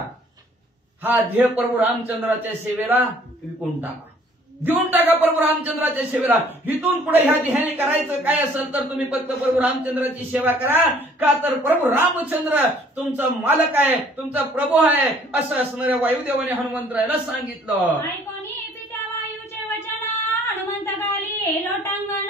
हा ध्येय प्रभू रामचंद्राच्या सेवेला विकून टाका, देऊन टाका प्रभू रामचंद्राच्या सेवेला. इथून पुढे ह्या ध्येयाने करायचं काय असेल तर तुम्ही फक्त प्रभू रामचंद्राची सेवा करा. का तर प्रभू रामचंद्र तुमचा मालक आहे, तुमचा प्रभू आहे, असं असणाऱ्या वायुदेवाने हनुमंतरायला सांगितलं. ऐकोनी पित्या वायूचे वचन, हनुमंत गाली लोटांगण,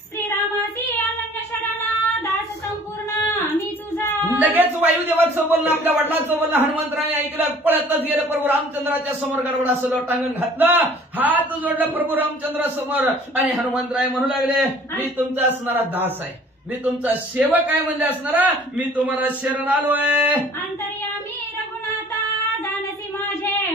श्रीरामासी अनन्य शरण, दास संपूर्ण मी तुझा. लगेच वायुदेवाचं बोलणं, आपल्या वडिलांचं बोलणं हनुमंतराने ऐकलं. पळतच गेलं प्रभू रामचंद्राच्या समोर, गडबड असं लोटांगण घातलं, हात जोडला प्रभू रामचंद्रासमोर आणि हनुमंतराय म्हणू लागले, मी तुमचा असणारा दास आहे, मी तुमचा सेवक आहे म्हणजे असणारा, मी तुम्हाला शरण आलोय. अंतर्यामी रघुनाथा, जानसी माझे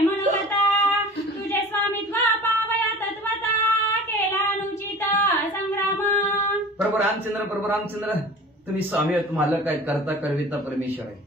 मनोगता, तुझे स्वामित्व पावया तत्वता, केला अनुचित संग्राम. प्रभू रामचंद्र तुम्ही स्वामी आहेत, मालक आहेत, करता करविता परमेश्वर आहे,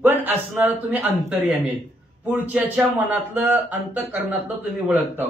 पण असणार तुम्ही अंतर्यामी आहेत. पुढच्याच्या मनातलं अंतःकरणातलं तुम्ही ओळखता.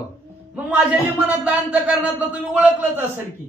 मग माझ्या मनातलं अंतःकरणातलं तुम्ही ओळखलंच असेल की.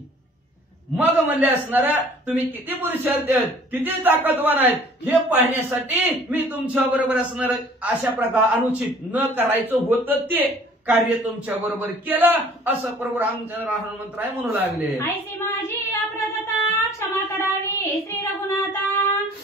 मग म्हणले असणारा तुम्ही किती पुरुषार्थ आहेत, किती ताकदवान आहेत हे पाहण्यासाठी मी तुमच्या बरोबर असणार अशा प्रकार अनुचित न करायचं होतं ते कार्य तुमच्या बरोबर केलं, असं प्रभू रामचंद्र हनुमंतराय म्हणू लागले. ऐसी माझी अपराधता, क्षमा करावी श्री रघुनाथा,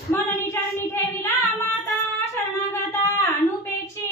मननी चरणी ठेविला माता, शरणागता अनुपेक्षी.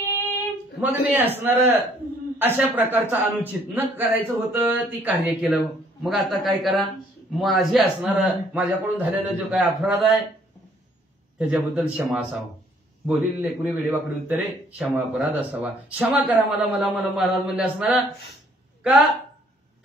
मग मी असणार अशा प्रकारचं अनुचित न करायचं होतं ती कार्य केलं. मग आता काय करा, माझे असणार माझ्याकडून झालेला जो काय अपराध आहे त्याच्याबद्दल क्षमा असावं. बोलिले कुणी वेळेवाकडे उत्तरे क्षमा अपराध असावा. क्षमा करा मला महाराज म्हणले असणारा. का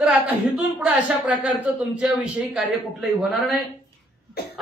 तर आता हिथून पुढे अशा प्रकारचं तुमच्याविषयी कार्य कुठलंही होणार नाही.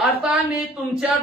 आता मी तुमच्या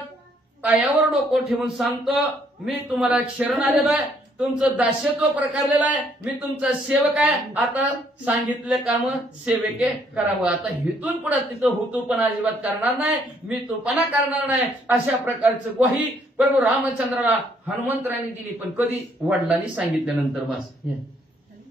पायावर डोकं ठेवून सांगतो, मी तुम्हाला शरण आलेलो आहे. तुमचं दास्यत्व प्रकारलेलं आहे, मी तुमचा सेवक आहे, आता सांगितले काम सेवेके करावं. आता हिथून पुढे तिथं हुतूपणा अजिबात करणार नाही, मी तूपणा करणार नाही, अशा प्रकारचं ग्वाही प्रभू रामचंद्राला हनुमंतरांनी दिली. पण कधी? वडिलांनी सांगितल्यानंतर. बस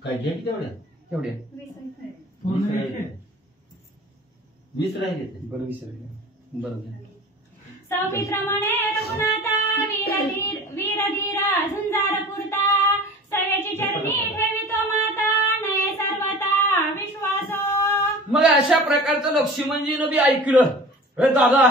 काय गेली तेवढ्या एवढे 20 राहिले ते. बरं विसरले. बरोबर. सौमित्रमणे रघुनाथा वीरधीरा झुंजार पुरता सव्याची चरणी ठेवितो माता नये सर्वता विश्वास. मग अशा प्रकारचं लक्ष्मणजीनं बी ऐकलं. हे दादा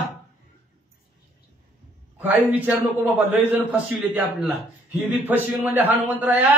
काय विचार नको बाबा, लय जण फसविले ते आपल्याला, ही बी फसवीन म्हणजे हनुमंतराया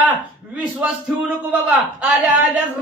विश्वास ठेवू नको बाबा. आल्या आल्याच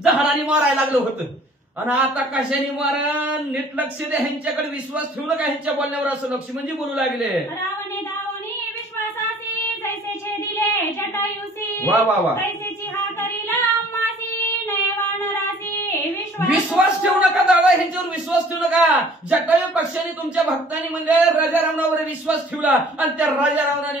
जहानाने मारायला लागलं होतं, आणि आता कशाने मारण? नीट लक्ष द्या, ह्यांच्याकडे विश्वास ठेवलं का ह्यांच्या बोलण्यावर? असं लक्ष्मणजी बोलू लागले. रावणे दावणी विश्वासासी जैसे छेदिले जटायुसी वा वा वा. तैसेची हा करीला अम्मासी नये वानरासी विश्वास ठेवू नका दादा, ह्यांच्यावर विश्वास ठेवू नका. जटायू पक्षाने तुमच्या भक्तांनी म्हणजे राजा रावणावर विश्वास ठेवला, आणि त्या राजा रावणाने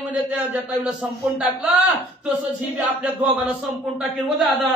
म्हणजे त्या जटायूला संपून टाकलं. तसंच ही बी आपल्या दोघांना संपून टाकेल. व दादा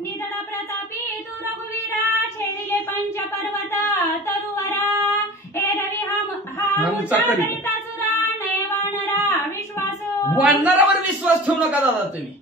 निधडा प्रतापी तू रघुवीरा छेदिले पंच पर्वत तरुवरा एरवी हा आमचा उच्चार करी. करिता चुरा नये वानरा विश्वास. वानरावर विश्वास ठेवू नका दादा तुम्ही.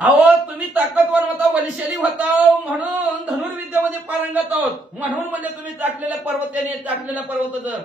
अहो तुम्ही ताकदवान होता, बलशाली होता, म्हणून धनुर्विद्यामध्ये पारंगत आहोत, म्हणून म्हणजे तुम्ही टाकलेल्या पर्वताने टाकलेल्या पर्वताचं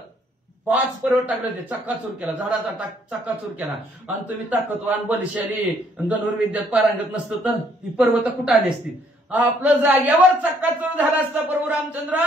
5 पर्वत टाकले, ते चक्काचूर केला, झाडाचा चक्काचूर केला. आणि तुम्ही ताकदवान बलशाली धनुर्विद्यात पारंगत नसतं तर ही पर्वत कुठं आली असती? आपलं जाग्यावर चक्काचूर झाला असता प्रभू रामचंद्र.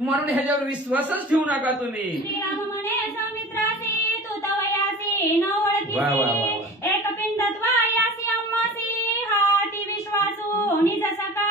म्हणून ह्याच्यावर विश्वासच ठेवू नका तुम्ही. श्रीराम म्हणे सौमित्रासी तू तवयासी न वा, वा, वा, ओळखीसी वा. एक पिंडत्वायासी अम्मासी हाती विश्वासू निज सका.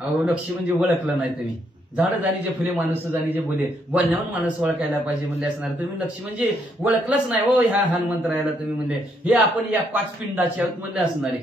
अहो लक्ष्मणजी ओळखलं नाही तुम्ही. झाडं जाणीचे फुले माणूस जाणीचे बोले, बोलण्याहून माणूस ओळखायला पाहिजे म्हणले असणार. तुम्ही लक्ष्मणजी ओळखलंच नाही हो ह्या हनुमंतरायाला. तुम्ही म्हणले हे आपण या 5 पिंडाचे आहोत म्हणले असणारे,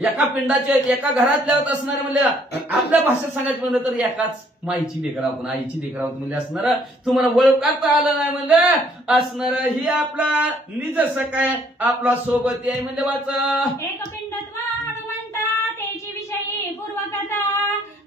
एका पिंडाचे एका घरातल्या असणारे म्हणले. आपल्या भाषेत सांगायचं म्हणलं तर एकाच माईची लेकर आपण, आईची लेकर आहोत म्हणले असणार. तुम्हाला ओळखता आलं नाही म्हणलं असणार. ही आपला निज सकाय आपला सोबत आहे म्हणले. वाचा एक पिंडत्वा हनुमंता त्याची विषयी पूर्वकथा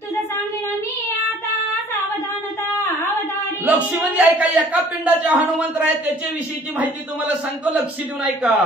तुझं सांगिन मी आता सावधानता अवधारी. लक्ष्मणजी ऐका, एका पिंडाचे हनुमंतराय त्याच्या विषयीची माहिती तुम्हाला सांगतो, लक्ष देऊन ऐका.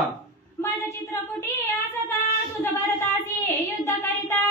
माझं चित्रकुटी असता तुझं भरतासी युद्ध करिता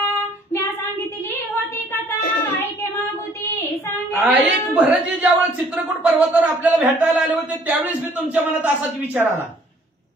म्या सांगितली होती कथा ऐके मागुती ऐक भरतजी ज्यावेळेस चित्रकूट पर्वतावर आपल्याला भेटायला आले होते त्यावेळेस मी तुमच्या मनात असाच विचार आला.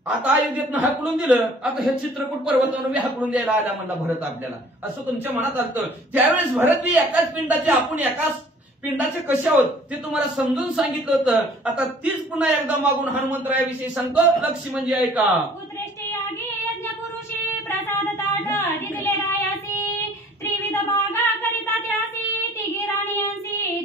आता अयोध्येतनं हाकलून दिलं, आता हे चित्रकूट पर्वतावर मी हाकलून द्यायला आला म्हणला भरत आपल्याला, असं तुमच्या मनात आलं. त्यावेळेस भरत मी एकाच पिंडाचे, आपण एकाच पिंडाचे कसे आहोत ते तुम्हाला समजून सांगितलं होतं. आता तीच पुन्हा एकदा मागून हनुमंतरायाविषयी सांगतो, लक्ष्मणजी ऐका. उत्कृष्टी यागी यज्ञ पुरुषी प्रसाद ताट दिदिले रायासी त्रिविध भागा करिता त्यासी तिघी राणीयांसी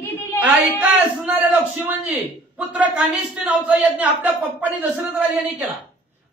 दिदिले. ऐका असणारे लक्ष्मणजी, पुत्र कानिष्ठी नावचा यज्ञ आपल्या पप्पानी दशरथ राज यांनी केला,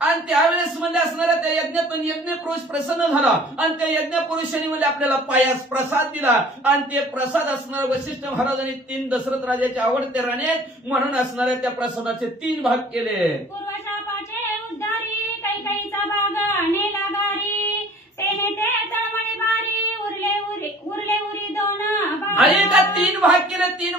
आणि त्यावेळेस म्हणजे असणाऱ्या त्या यज्ञातून यज्ञ पुरुष प्रसन्न झाला, आणि त्या यज्ञ पुरुषांनी म्हणजे आपल्याला पायास प्रसाद दिला, आणि ते प्रसाद असणारे वशिष्ठ महाराजांनी 3 दशरथ राजाचे आवडते राणे म्हणून असणाऱ्या त्या प्रसादाचे 3 भाग केले. पूर्वशापाचे उद्धारी कैकईचा भाग नेला गारी तेने ते तळमळी बारी उरले उरी 2 भाग. आणि का 3 भाग केले, 3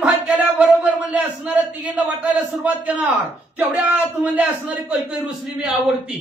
भाग केल्याबरोबर म्हणले असणाऱ्या तिघींना वाटायला सुरुवात करणार. तेवढ्यात म्हणले असणारी कैकई रुसली, मी आवडती,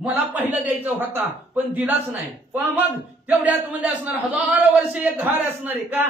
मला पहिला द्यायचा होता पण दिलाच नाही. पण मग तेवढ्यात म्हणजे असणार 1000 वर्ष एक घार असणारे का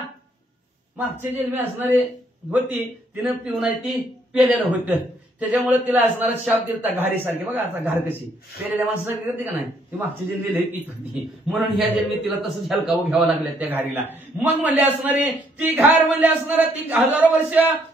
मागच्या जन्मी असणारे होती, तिनं पिऊन आहे ती पेलेलं होतं, त्याच्यामुळे तिला असणारा शाप दिलता घारीसारखे. बघा आता घार कशी पेलेल्या माणसासारखी करते का नाही, ती मागच्या जन्मी लई पीत होती, म्हणून ह्या जन्मी तिला तसंच हलकावं घ्यावं लागल्या त्या घारीला. मग म्हणले असणारे ती घार म्हणले असणारा ती 1000 वर्ष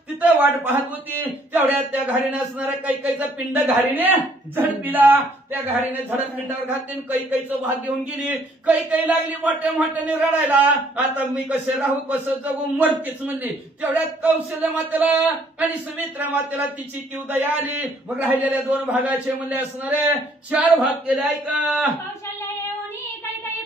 तिथं वाट पाहत होती. तेवढ्यात त्या घारीने असणाऱ्या कैकईचा पिंड घारीने झडपिला, त्या घारीने झडप पिंडावर घातली, कैकईचं भाग घेऊन गेली. कैकई लागली मोठ्या मोठ्याने रडायला, आता मी कसे राहू कसं जगू मरतेच म्हणली. तेवढ्यात कौशल्य मातेला आणि सुमित्रा मातेला तिची किवदया आली. मग राहिलेल्या 2 भागाचे म्हणले असणारे 4 भाग केले. ऐका. कौशल्य येऊनी कैकई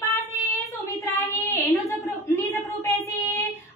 पासी सुमित्राही निज कृपेसी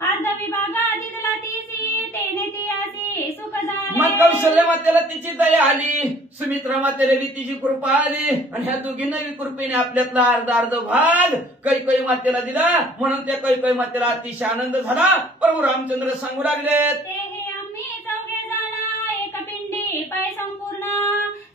अर्ध विभागा दिदला तीसी तेने ती आसी पाठी सुख झाले. मग कौशल्य मातेला तिची दया आली, सुमित्रा मातेला बी तिची कृपा आली आणि ह्या दोघींना बी कृपेने आपल्यातला अर्ध भाग कैकेयी मातेला दिला. म्हणून त्या कैकेयी मातेला अतिशय आनंद झाला. प्रभू रामचंद्र सांगू लागलेत, ते हे आम्ही चौघे जण एक पिंडी पाय संपूर्ण.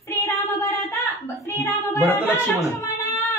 श्रीराम भरत लक्ष्मण.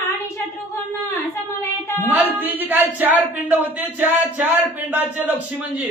आणि शत्रुघ्न समवेत. मग ती जी काय 4 पिंड होते, 4 पिंडाचे लक्ष्मणजी,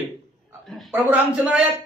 प्रभू रामचंद्र एक,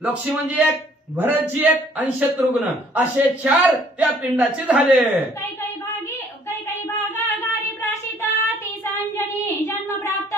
लक्ष्मणजी एक, भरतजी एक आणि शत्रुघ्न असे 4 त्या पिंडाचे झाले. काही भागा गारी प्राशित. ती अंजनी जन्म प्राप्त.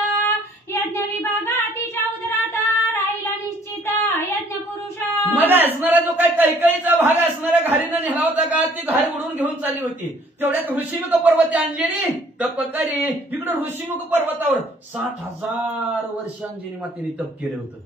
यज्ञ विभागा तिच्या उदरात राहिला निश्चित. यज्ञ पुरुष. मला असणारा जो काही कैकेयीचा भाग असणाऱ्या घारीनं नेला होता का, ती घारी उडून घेऊन चालली होती. तेवढ्यात ऋषीमुख पर्वत अंजनी तप करी. इकडे ऋषीमुख पर्वतावर 60,000 वर्ष अंजनी मातेने तप केलं होतं.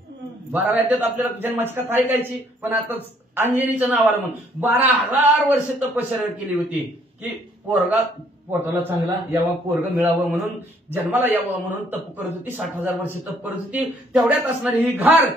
12व्या अध्यायात आपल्याला जन्माची कथा ऐकायची, पण आता अंजनीचं नाव आलं म्हणून 12,000 वर्ष तपश्चर्या केली होती की पोरगा पोटाला चांगला यावा, पोरग मिळावं म्हणून, जन्माला यावं म्हणून तप करत होती. 60,000 वर्ष तप करत होती. तेवढ्यात असणारी ही घार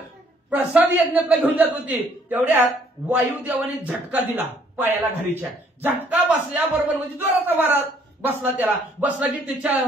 प्रसाद यज्ञातला घेऊन जात होती. तेवढ्यात वायुदेवाने झटका दिला पायाला घारीच्या. झटका बसल्याबरोबर म्हणजे जोराचा वारा बसला, त्याला बसला की तिच्या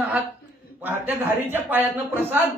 त्या घारीच्या पायातनं प्रसाद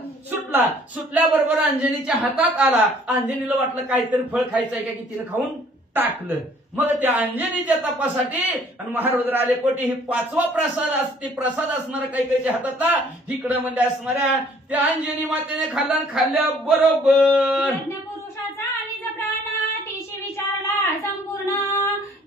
सुटल्याबरोबर अंजनीच्या हातात आला. अंजनीला वाटलं काहीतरी फळ खायचंय का, की तिने खाऊन टाकलं. मग त्या अंजनीच्या तपासाठी आणि महारुद्र आले कोटी ही 5वा प्रसाद असते. प्रसाद असणारा कैकेयीच्या हातातला इकडं म्हणजे असणाऱ्या त्या अंजनी मातेने खाल्ल्या बरोबर यज्ञ पुरुषाचा निज प्राण. तिशी विचारला संपूर्ण.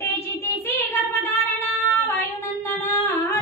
तिची गर्भधारण वायुनंदन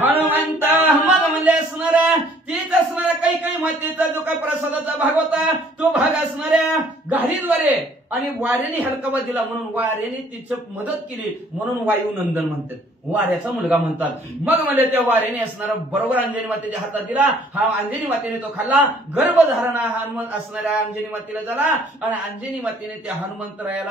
हनुमंत. मग म्हणजे असणाऱ्या तीच असणाऱ्या कैकेयी मातेचा जो काही प्रसादाचा भाग होता, तो भाग असणाऱ्या घारीद्वारे आणि वाऱ्याने हलकावा दिला. म्हणून वाऱ्याने तिचं मदत केली म्हणून वायुनंदन म्हणतात, वाऱ्याचा मुलगा म्हणतात. मग म्हणजे त्या वाऱ्याने असणारा बरोबर अंजनी मातेच्या हातात दिला. हा अंजनी मातेने तो खाल्ला. गर्भधारणा हनुमंत असणाऱ्या अंजनी मातेला झाला आणि अंजनी मातेने त्या हनुमंतरायाला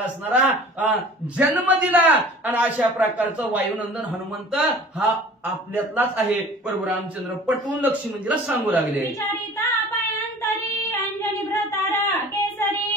असणारा जन्म दिला. आणि अशा प्रकारचा वायुनंदन हनुमंत हा आपल्यातलाच आहे. प्रभू रामचंद्र पटवून लक्ष्मणजीला सांगू लागले. विचारिता पायांतरी अंजनी भ्रतारा केसरी.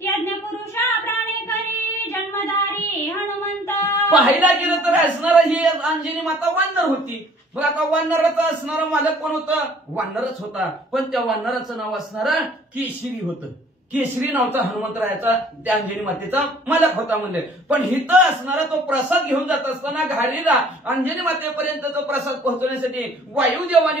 यज्ञ पुरुषा प्राणेकरी जन्मधारी हनुमंत. पाहायला गेलं तर असणारा ही अंजनी माता वानर होती. मग आता वानराचा असणारा मालक कोण होता? वानरच होता. पण त्या वानराचं नाव असणारा केशरी होतं. केशरी नावचा हनुमंतरायाचा त्या अंजनी मातेचा मालक होता म्हणले. पण हिथं असणारा तो प्रसाद घेऊन जात असताना घारीला अंजनी मातेपर्यंत तो प्रसाद पोहोचवण्यासाठी वायुदेवाने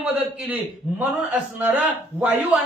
मदत केली. म्हणून असणारा वायू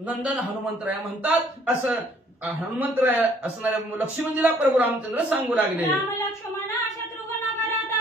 नंदन हनुमंतराया म्हणतात. असं हनुमंतराय असणाऱ्या लक्ष्मणजीला प्रभू रामचंद्र सांगू लागले. राम लक्ष्मण शत्रुघ्न भरत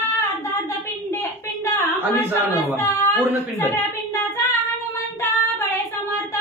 अर्ध पिंड आणि जाणवा पूर्ण पिंड. सगळ्या पिंडाचा हनुमंत बळे समर्थ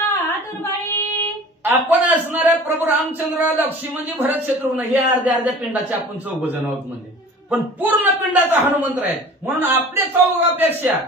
दुर्बळी. आपण असणाऱ्या प्रभू रामचंद्र लक्ष्मणजी भरत शत्रुघ्न हे अर्ध्या पिंडाचे आपण 4 जण आहोत म्हणजे. पण पूर्ण पिंडाचा हनुमंत आहे. म्हणून आपल्या 4पेक्षा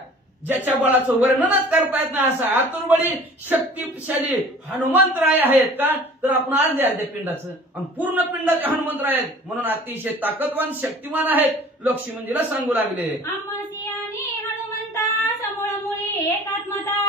ज्याच्या बळाचं वर्णनच करता येत नाही असा आतुरबळी शक्तिशाली हनुमंतराय आहेत का, तर आपण अर्ध्या पिंडाचं आणि पूर्ण पिंडाचे हनुमंतराय आहेत. म्हणून अतिशय ताकदवान शक्तिमान आहेत. लक्ष्मणजीला सांगू लागले. आम्हासियानी हनुमंता समूळ मुळी एकात्मता.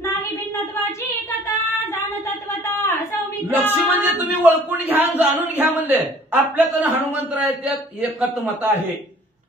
नाही भिन्नत्वाची कथा जाण तत्वता सौमित्रा. लक्ष्मणजी तुम्ही ओळखून घ्या, जाणून घ्या म्हणले. आपल्याकडे हनुमंतराय त्यात एकत्मता आहे.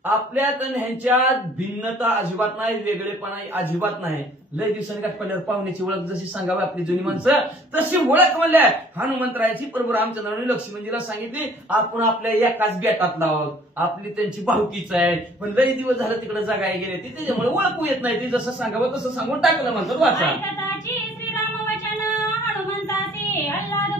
आपल्यात ह्यांच्यात भिन्नता अजिबात नाही, वेगळेपणा अजिबात नाही. लय दिवसांनी काय पडल्यावर पाहुण्याची ओळख जशी सांगावी आपली जुनी माणसं तशी ओळख म्हणल्या हनुमंतरायाची प्रभू रामचंद्रांनी लक्ष्मणजीला सांगितली. आपण आपल्या एकाच बेटातला आहोत. आपली त्यांची भावकीच आहे. पण लय दिवस झालं तिकडे जगाय गेले ती, त्याच्यामुळे ओळखू येत नाही. ती जसं सांगावं तसं सांगून टाकलं म्हणतात. वाचा. श्रीराम वचन हनुमंताचे आल्हाद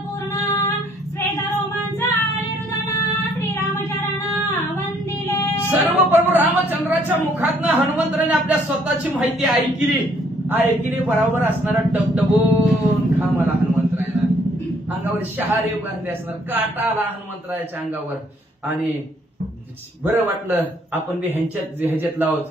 पूर्ण. स्वेद रोमांचा निरुदन श्रीराम शरण वंदिले. सर्व प्रभू रामचंद्राच्या मुखातनं हनुमंतराने आपल्या स्वतःची माहिती ऐकली बरोबर असणारा टबटबून घाम आला हनुमंतरायला. अंगावर शहारे उभारले असणार, काटा आला हनुमंतरायाच्या अंगावर. आणि बरं वाटलं आपण बी ह्याच्यातला आहोत,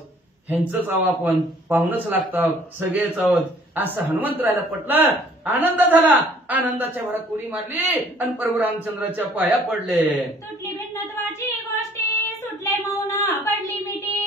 ह्यांचंच आहोत, आपण पाहुणच लागतो आहोत, सगळेच आहोत असं हनुमंतरायाला पटलं. आनंद झाला. आनंदाच्या भरात उडी मारली आणि प्रभू रामचंद्राच्या पाया पडले. तुटली भिन्नत्वाची गोष्टी सुटले मौन पडली मिठी.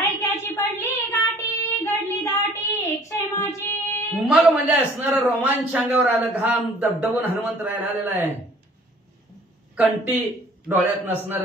ऐक्याची पडली गाठी घडली दाटी क्षेमाची. मग म्हणजे असणारा रोमांच अंगावर आलं, घाम दबदबून हनुमंतरायाला आलेला आहे. कंटी डोळ्यात नसणार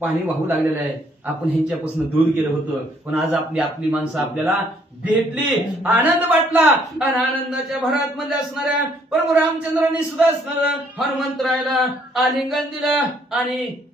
पाणी वाहू लागलेलं आहे. आपण ह्यांच्यापासून दूर गेलो होतो, पण आज आपली माणसं आपल्याला भेटली, आनंद वाटला. आणि आनंदाच्या भरात मध्ये असणाऱ्या प्रभू रामचंद्रांनी सुद्धा असणाऱ्या हनुमंतरायाला आलिंगन दिलं आणि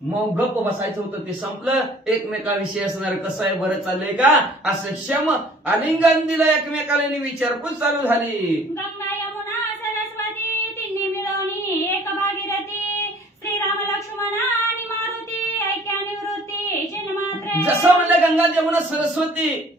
मग गप्प बसायचं होतं, ते संपलं. एकमेकाविषयी असणार कसं आहे, बरं चाललंय का, असं क्षम आलिंगन दिलं एकमेकाला आणि विचारपूस चालू झाली. गंगा यमुना सरस्वती तिन्ही मिळवणी एक भागीरथी, श्रीराम लक्ष्मण आणि मारुती ऐक्या निवृत्ती चिन्मात्रे. जसं म्हणलं गंगा यमुना सरस्वती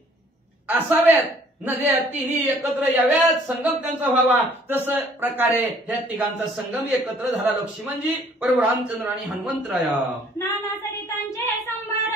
असाव्यात, नद्या तिन्ही एकत्र याव्यात, संगम त्यांचा व्हावा, तसं प्रकारे ह्या तिघांचा संगम एकत्र झाला. लक्ष्मणजी, प्रभू रामचंद्र आणि हनुमंतराया. नाना सरितांचे संभार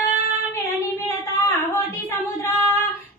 मिळणी मिळता होती समुद्र,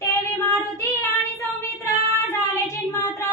तेवी मारुती आणि सौमित्र झाले चिन्मात्र.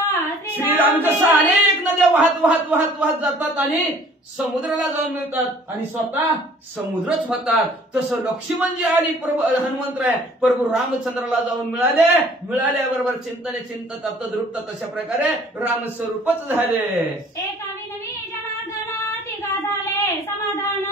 श्रीराम जसं अनेक नद्या वाहत वाहत वाहत वाहत जातात आणि समुद्राला जाऊन मिळतात आणि स्वतः समुद्रच होतात, तसं लक्ष्मणजी आणि प्रभू हनुमंतराय प्रभू रामचंद्राला जाऊन मिळाल्याबरोबर चिंतने चिंतत तद्रुप्त तशा प्रकारे रामस्वरूपच झाले. एका विनवी जनार्दन तिघा झाले समाधान,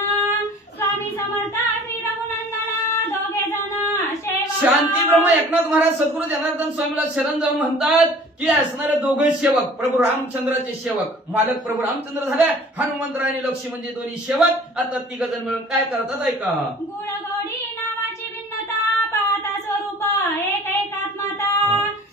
स्वामी समर्थ श्री रघुनंदन दोघे जण सेवा. शांती ब्रह्म एकनाथ महाराज सद्गुरू जनार्दन स्वामीला शरण जाऊन म्हणतात की असणारे दोघे सेवक, प्रभू रामचंद्राचे सेवक, मालक प्रभू रामचंद्र झाले, हनुमंतराय आणि लक्ष्मणजी दोन्ही सेवक. आता तिघ जण मिळून काय करतात ऐका. गुळगोडी नावाची भिन्नता पाहता स्वरूप एक एकात्मता,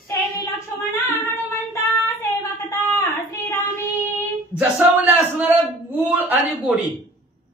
सेवी लक्ष्मण हनुमंता सेवकता श्रीरामी. जसं म्हणजे असणारं गुळ आणि गोडी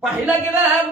पाहिला गेलं,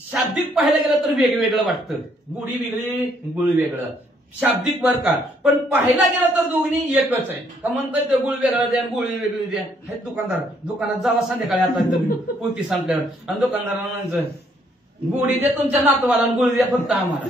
शाब्दिक पाहायला गेलं तर वेगवेगळं वाटतं. गुढी वेगळी, गुळ वेगळं, शाब्दिक बर का, पण पाहायला गेलं तर दोन्ही एकच आहे. का म्हणतात ते गुळ वेगळा द्या, गुळी वेगळी द्या. हे दुकानात जावा संध्याकाळी आता पोती संपल्यावर आणि दुकानदारांना म्हणायचं गुढी द्या तुमच्या नातवाला आणि गुळ द्या फक्त आम्हाला.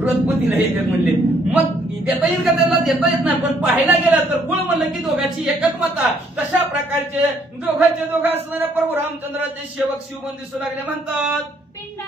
रोजपोतीला येतात म्हणले, मग देता येईल का, त्याला देता येत नाही. पण पाहायला गेलं तर गुळ म्हणलं की दोघांची एकत्मता. तशा प्रकारचे दोघं असणाऱ्या प्रभू रामचंद्राचे सेवक शिवबन दिसू लागले. म्हणतात पिंड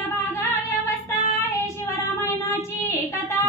भाग व्यवस्था हे शिवरामायणाची कथा,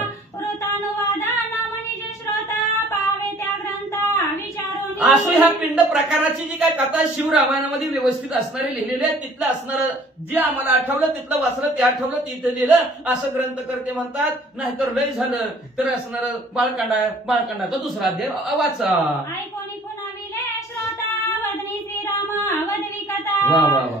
वृतानुवादा नामनिजे श्रोता पावे त्या ग्रंथा विचारून. असं ह्या पिंड प्रकाराची जी काय कथा शिवरामायणामध्ये व्यवस्थित असणारे लिहिलेले आहे, तिथलं असणारं जे आम्हाला आठवलं तिथलं वाचलं, ते आठवलं तिथं लिहिलं असं ग्रंथकर्ते म्हणतात. नाहीतर लय झालं तर असणारं बाळकांडाचा दुसरा अध्याय वाचा. ऐकोनी पुनाविले श्रोता वदनी श्रीराम वदवी कथा, वा वा वा.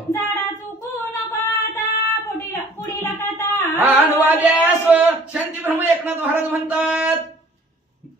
झाडा चुकू नको आता पुढील कथा. अनुवाद्यास शांती ब्रह्म एकनाथ महाराज म्हणतात,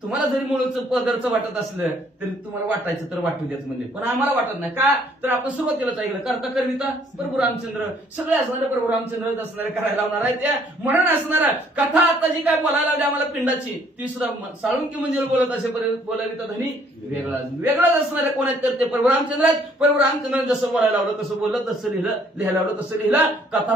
तुम्हाला जरी मुळचं पदरचं वाटत असलं तरी तुम्हाला वाटायचं तर वाटू द्याच म्हणले, पण आम्हाला वाटत नाही. का तर आपण सुरुवातीलाच ऐकलं करता करविता प्रभू रामचंद्र, सगळे असणारे प्रभू रामचंद्र असणारे करायला लावणार आहे. त्या म्हणून असणारा कथा आता जी काय बोलायला लावली आम्हाला पिंडाची, ती सुद्धा साळुंकी म्हणजे बोलत असे बोलावी तर धनी वेगळाच असणारे कोण आहेत तर ते प्रभू रामचंद्र आहेत. प्रभू रामचंद्र जसं बोलायला लावलं तसं बोललं, तसं लिहिलं, लिहायला लावलं तसं लिहिलं. कथा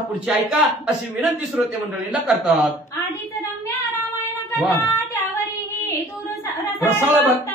पुढची ऐका अशी विनंती श्रोते मंडळीला करतात. आधीच रम्य रामायण वा. कथा त्यावरीही रसाळ भक्ता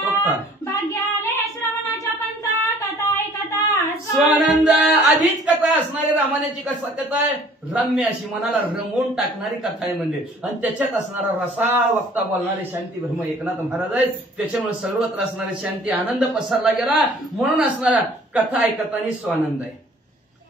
भाग्य आले श्रवणाच्या पंथा कथा ऐकता स्वानंद. आधीच कथा असणारी रामायणाची कथा आहे, रम्य अशी मनाला रंगवून टाकणारी कथा आहे म्हणजे, आणि त्याच्यात असणारा रसाळ वक्ता बोलणारे शांती ब्रह्म एकनाथ महाराज आहेत. त्याच्यामुळे सर्वत्र असणारे शांती आनंद पसरला गेला. म्हणून असणारा कथा ऐकताना स्वानंद आहे,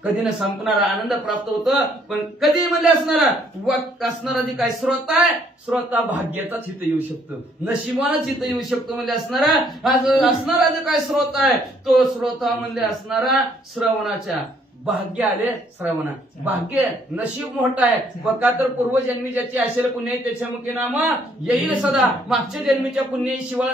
कधी न संपणारा आनंद प्राप्त होतो. पण कधी म्हणजे असणारा जे काय श्रोता आहे, श्रोता भाग्याचाच हित येऊ शकतो, नशिबानच हित येऊ शकतो. म्हणजे असणारा जो काय श्रोता आहे तो श्रोता म्हणजे असणारा श्रवणाच्या भाग्य आले. श्रवणा भाग्य नशीब मोठं आहे. बघा तर पूर्वजन्मी ज्याची असेल पुण्य त्याच्या मुखी नाम येईल सदा. मागच्या जन्मीच्या पुण्य शिवाय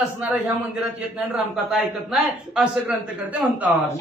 असणारा ह्या मंदिरात येत नाही, रामकथा ऐकत नाही असं ग्रंथकर्ते म्हणतात.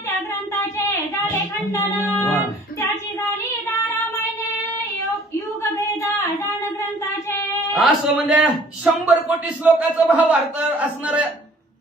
त्या ग्रंथाचे झाले खंडन, त्याची झाली रामायण युग भेद जाण ग्रंथाचे. असं म्हणजे 100 कोटी श्लोकाचा भावार्थ असणार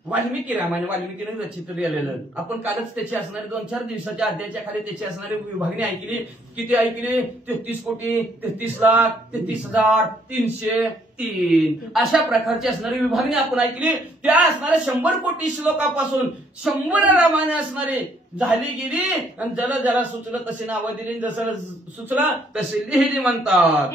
वाल्मिकी रामायण, वाल्मिकीने रचित लिहिलेलं. आपण कालच त्याची असणारी 2-4 दिवसाच्या अध्यायाच्या खाली त्याची असणारी विभागणी ऐकली. किती ऐकली? 33 कोटी 33 लाख 33,303 अशा प्रकारची असणारी विभागणी आपण ऐकली. त्या असणाऱ्या 100 कोटी श्लोकापासून 100 रामायण असणारे झाली गेली आणि ज्याला सुचलं तशी नावं दिली, जसं सुचलं तशी लिहिली म्हणतात.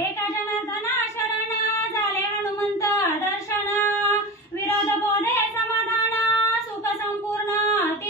एका जनार्दना शरण झाले हनुमंत दर्शन, विरोध बोधे समाधान सुख संपूर्ण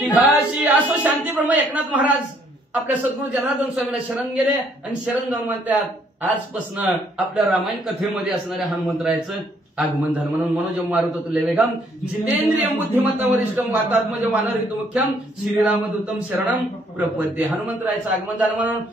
तिघाशी असो शांती ब्रह्म एकनाथ महाराज आपल्या सद्गुरू जनार्दन स्वामीला शरण गेले आणि शरण जाऊन म्हणतात आजपासून आपल्या रामायण कथेमध्ये असणाऱ्या हनुमंतरायाचं आगमन झालं. म्हणून मनोजम मारुततुल्य वेगम जितेंद्रियम बुद्धिमत्ता वरिष्ठम वातात्मज वानरहित मुख्यम श्रीरामदूतम शरणम प्रपद्ये. हनुमंतरायाचं आगमन झालं म्हणून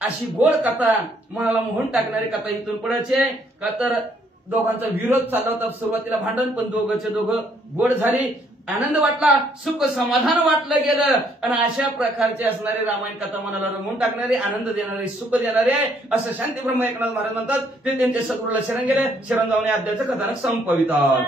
अशी गोड कथा मनाला मोहून टाकणारी कथा इथून पडायचे का तर दोघांचा विरोध चालला होता. सुरुवातीला भांडण पण दोघं गोड झाली. आनंद वाटला, सुख समाधान वाटलं गेलं आणि अशा प्रकारचे असणारे रामायण कथा मनाला रमवून टाकणारे, आनंद देणारे, सुख देणारे असं शांती ब्रह्म एकनाथ महाराज म्हणतात. ते त्यांच्या सद्गुरूला शरण गेले. शरण जाऊन या अध्यायाचं कथानक संपवितात.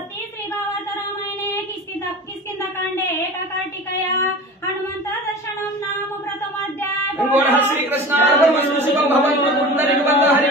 रामायणे किष्किंधाकांडे एका टीकया हनुमंत दर्शनम नाम प्रथम अध्याय. श्रीकृष्ण शुभम भवन पुंडरीक बंध हरि